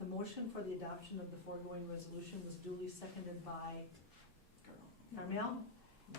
The motion for the adoption of the foregoing resolution was duly seconded by Carmel,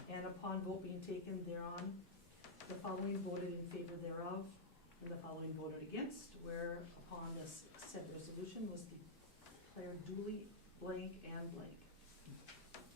and upon vote being taken thereon, the following voted in favor thereof, and the following voted against, whereupon this said resolution was declared duly blank and blank.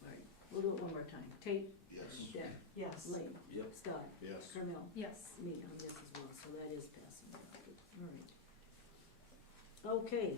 Alright, we'll do it one more time. Tate, Yes. Deb, Yes. Lane, Yep. Scott, Yes. Carmel, Yes. me, I'm yes as well, so that is passing. Alright. Okay,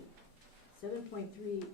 7.3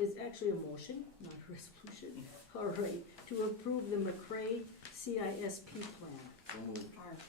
is actually a motion, not a resolution. All right, to approve the McCray CISP plan. So moved. RP.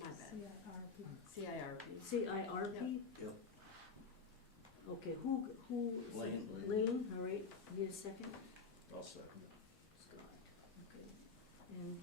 My bad. CIRP. CIRP. CIRP? Yep. Okay, who? Lane. Lane, all right, need a second? I'll second it. Scott, okay. And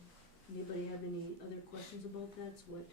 anybody have any other questions about that? It's what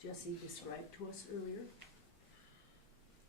Jesse described to us earlier.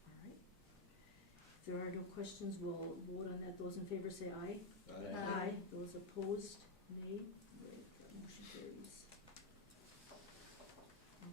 All right. If there are no questions, we'll vote on that. Those in favor say aye. Aye. Those opposed, nay. Right, that motion carries.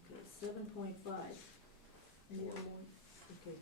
Okay, 7.5. Any other one? Okay.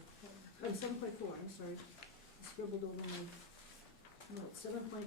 7.4, I'm sorry. I scribbled over my notes. 7.4.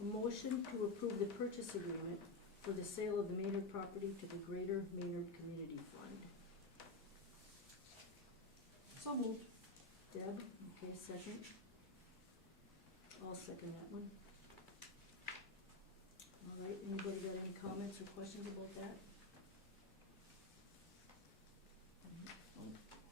A motion to approve the purchase agreement for the sale of the Maynard property to the Greater Maynard Community Fund. So moved. Deb, okay, second. I'll second that one. All right, anybody got any comments or questions about that?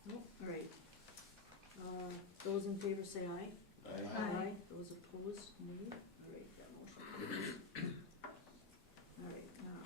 No, all right. Those in favor say aye. Aye. Those opposed, nay. All right, that motion carries. All right, now,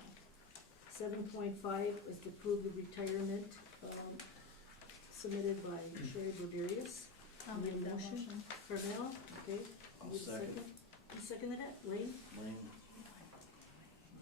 7.5 is to approve the retirement, submitted by Sherry Borderius. I'll Need a make that motion? motion. Carmel, okay. I'll Need a second. You seconded it, Lane? Lane.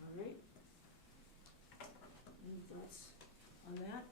All right. Any thoughts on that?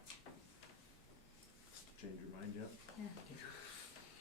Change your mind yet?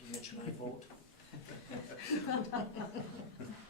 You mentioned I vote.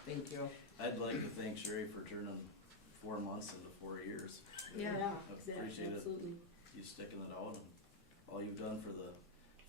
Thank you. I'd like to thank Sherry for turning 4 months into 4 years. Yeah. I Exactly, appreciate it. absolutely. You sticking it out and all you've done for the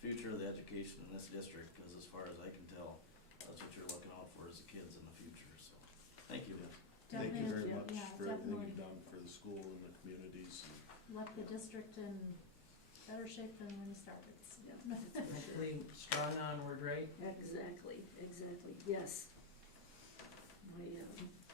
future of the education in this district, because as far as I can tell, that's what you're looking out for is the kids in the future, so, thank you. Thank you very Definitely, much yeah, for everything definitely. you've done for the school and the communities. Left the district in better shape than when we started, so. Yeah, that's for sure. Hopefully strong onward, right? Exactly, yes. My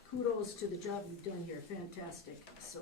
kudos to the job you've done here, fantastic. So,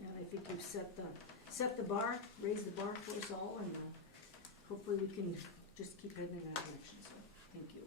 and I think you've set the bar, raised the bar for us all, and hopefully we can just keep heading in that direction, so, thank you.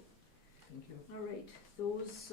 Thank you. All right, those,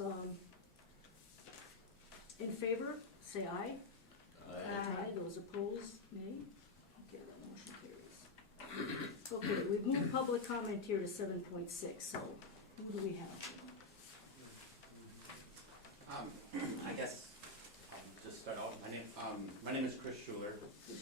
in favor, say aye. Aye. Those opposed, nay. Okay, that motion carries. Okay, we've moved public comment here to 7.6, so who do we have? I guess, just start out, my name is Chris Schuler.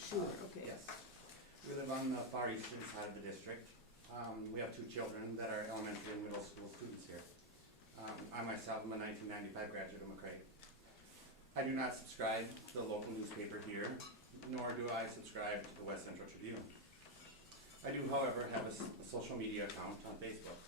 Sure, okay. Yes. We live on the far eastern side of the district. We have 2 children that are elementary and middle school students here. I myself am a 1995 graduate of McCray. I do not subscribe to the local newspaper here, nor do I subscribe to the West Central Tribune. I do, however, have a social media account on Facebook.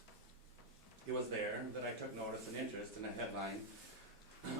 It was there that I took notice and interest in a headline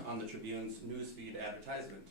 on the Tribune's newsfeed advertisement.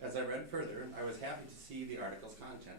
As I read further, I was happy to see the article's content.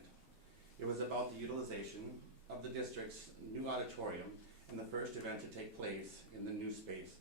It was about the utilization of the district's new auditorium, and the first event to take place in the new space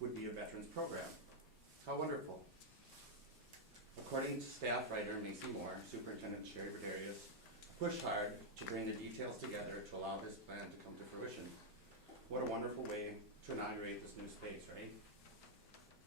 would be a veterans program. How wonderful. According to staff writer Macy Moore, Superintendent Sherry Borderius pushed hard to bring the details together to allow this plan to come to fruition. What a wonderful way to inaugurate this new space, right?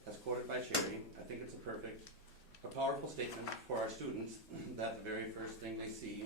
As quoted by Sherry, I think it's a powerful statement for our students that the very first thing they see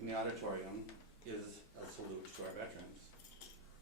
in the auditorium is a salute to our veterans.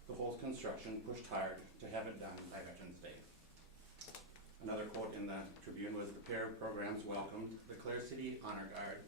The whole construction pushed hard to have it done by Veterans Day. Another quote in the Tribune was, the pair of programs welcomed the Clare City Honor Guard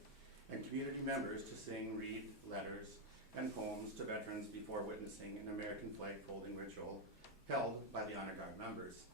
and community members to sing, read letters and poems to veterans before witnessing an American flag folding ritual held by the Honor Guard members,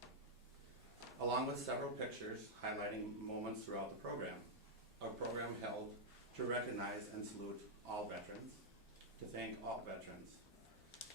along with several pictures highlighting moments throughout the program. A program held to recognize and salute all veterans, to thank all veterans,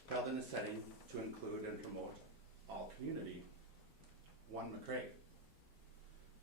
held in a setting to include and promote all community. One McCray.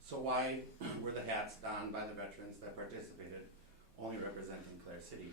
So why were the hats donned by the veterans that participated only representing Clare City?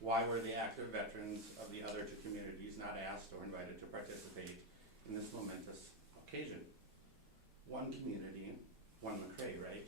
Why were the active veterans of the other 2 communities not asked or invited to participate in this momentous occasion? One community, one McCray, right?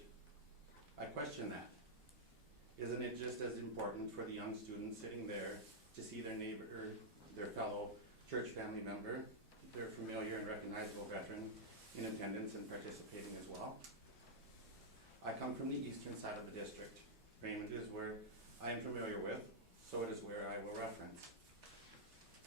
I question that. Isn't it just as important important for the young students sitting there to see their neighbor, or their fellow church family member, their familiar and recognizable veteran in attendance and participating as well. I come from the eastern side of the district. Raymond is where I am familiar with, so it is where I will reference.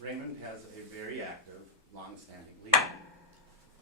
Raymond has a very active, long-standing leader,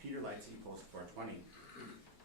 Peter Lightsey, Post 420.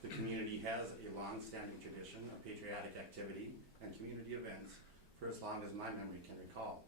The community has a long-standing tradition of patriotic activity and community events for as long as my memory can recall.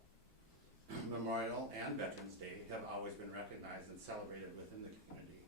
Memorial and Veterans Day have always been recognized and celebrated within the community.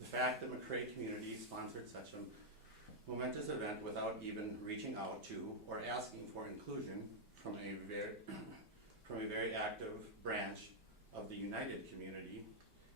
The fact that McCray community sponsored such a momentous event without even reaching out to or asking for inclusion from a very active branch of the United community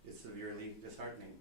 is severely disheartening.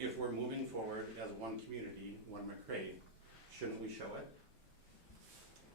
If we're moving forward as one community, one McCray, shouldn't we show it?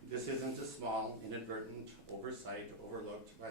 This isn't a small, inadvertent oversight overlooked by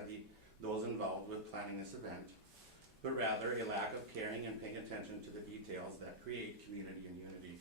those involved with planning this event, but rather a lack of caring and paying attention to the details that create community and unity.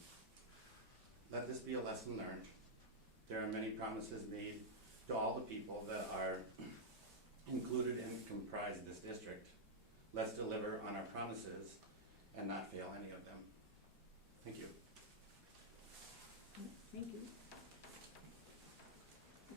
Let this be a lesson learned. There are many promises made to all the people that are included and comprise this district. Let's deliver on our promises and not fail any of them. Thank you. Thank you.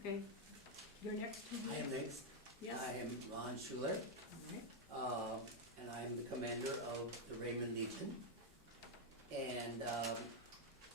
Okay, you're next. I am next. Yes. I am Ron Schuler, All right. and I'm the commander of the Raymond Legion. And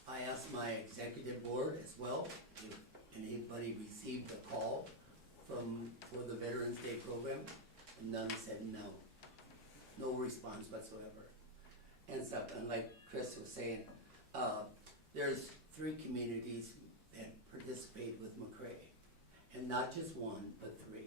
I asked my executive board as well if anybody received a call for the Veterans Day program, and none said no. No response whatsoever. And stuff, and like Chris was saying, there's 3 communities that participate with McCray. And not just one, but 3.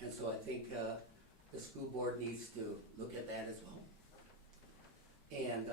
And so I think the school board needs to look at that as well. And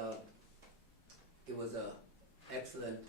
it was a excellent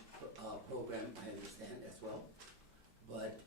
program, I understand, as well. But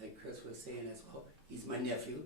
like Chris was saying as well, he's my nephew.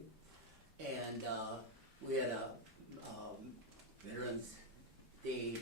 And we had a Veterans Day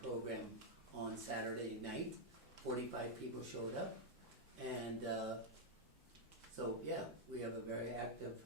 program on Saturday night. 45 people showed up. And so, yeah, we have a very active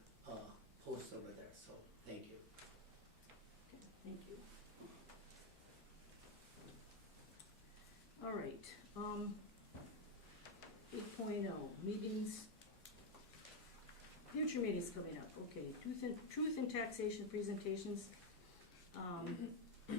post over there, so thank you. Thank you. All right, 8.0, meetings, future meetings coming up, okay, truth and taxation presentations,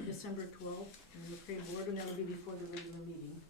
December 12th, and the Crane board, and that'll be before the regular meeting.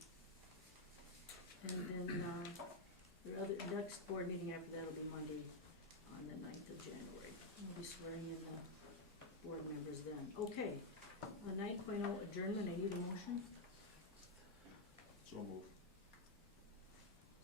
And then, the next board meeting after that will be Monday, on the 9th of January. We'll be swearing in the board members then. Okay, 9.0 adjournment, I need a motion. So move.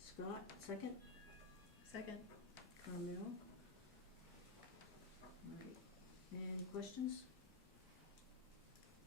Scott, second. Second. Carmel. Alright, any questions?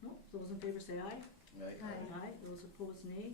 No, those in favor say aye. Aye. Aye, those opposed nay.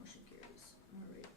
Motion carries, alright.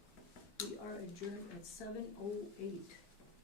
We are adjourned at 7:08.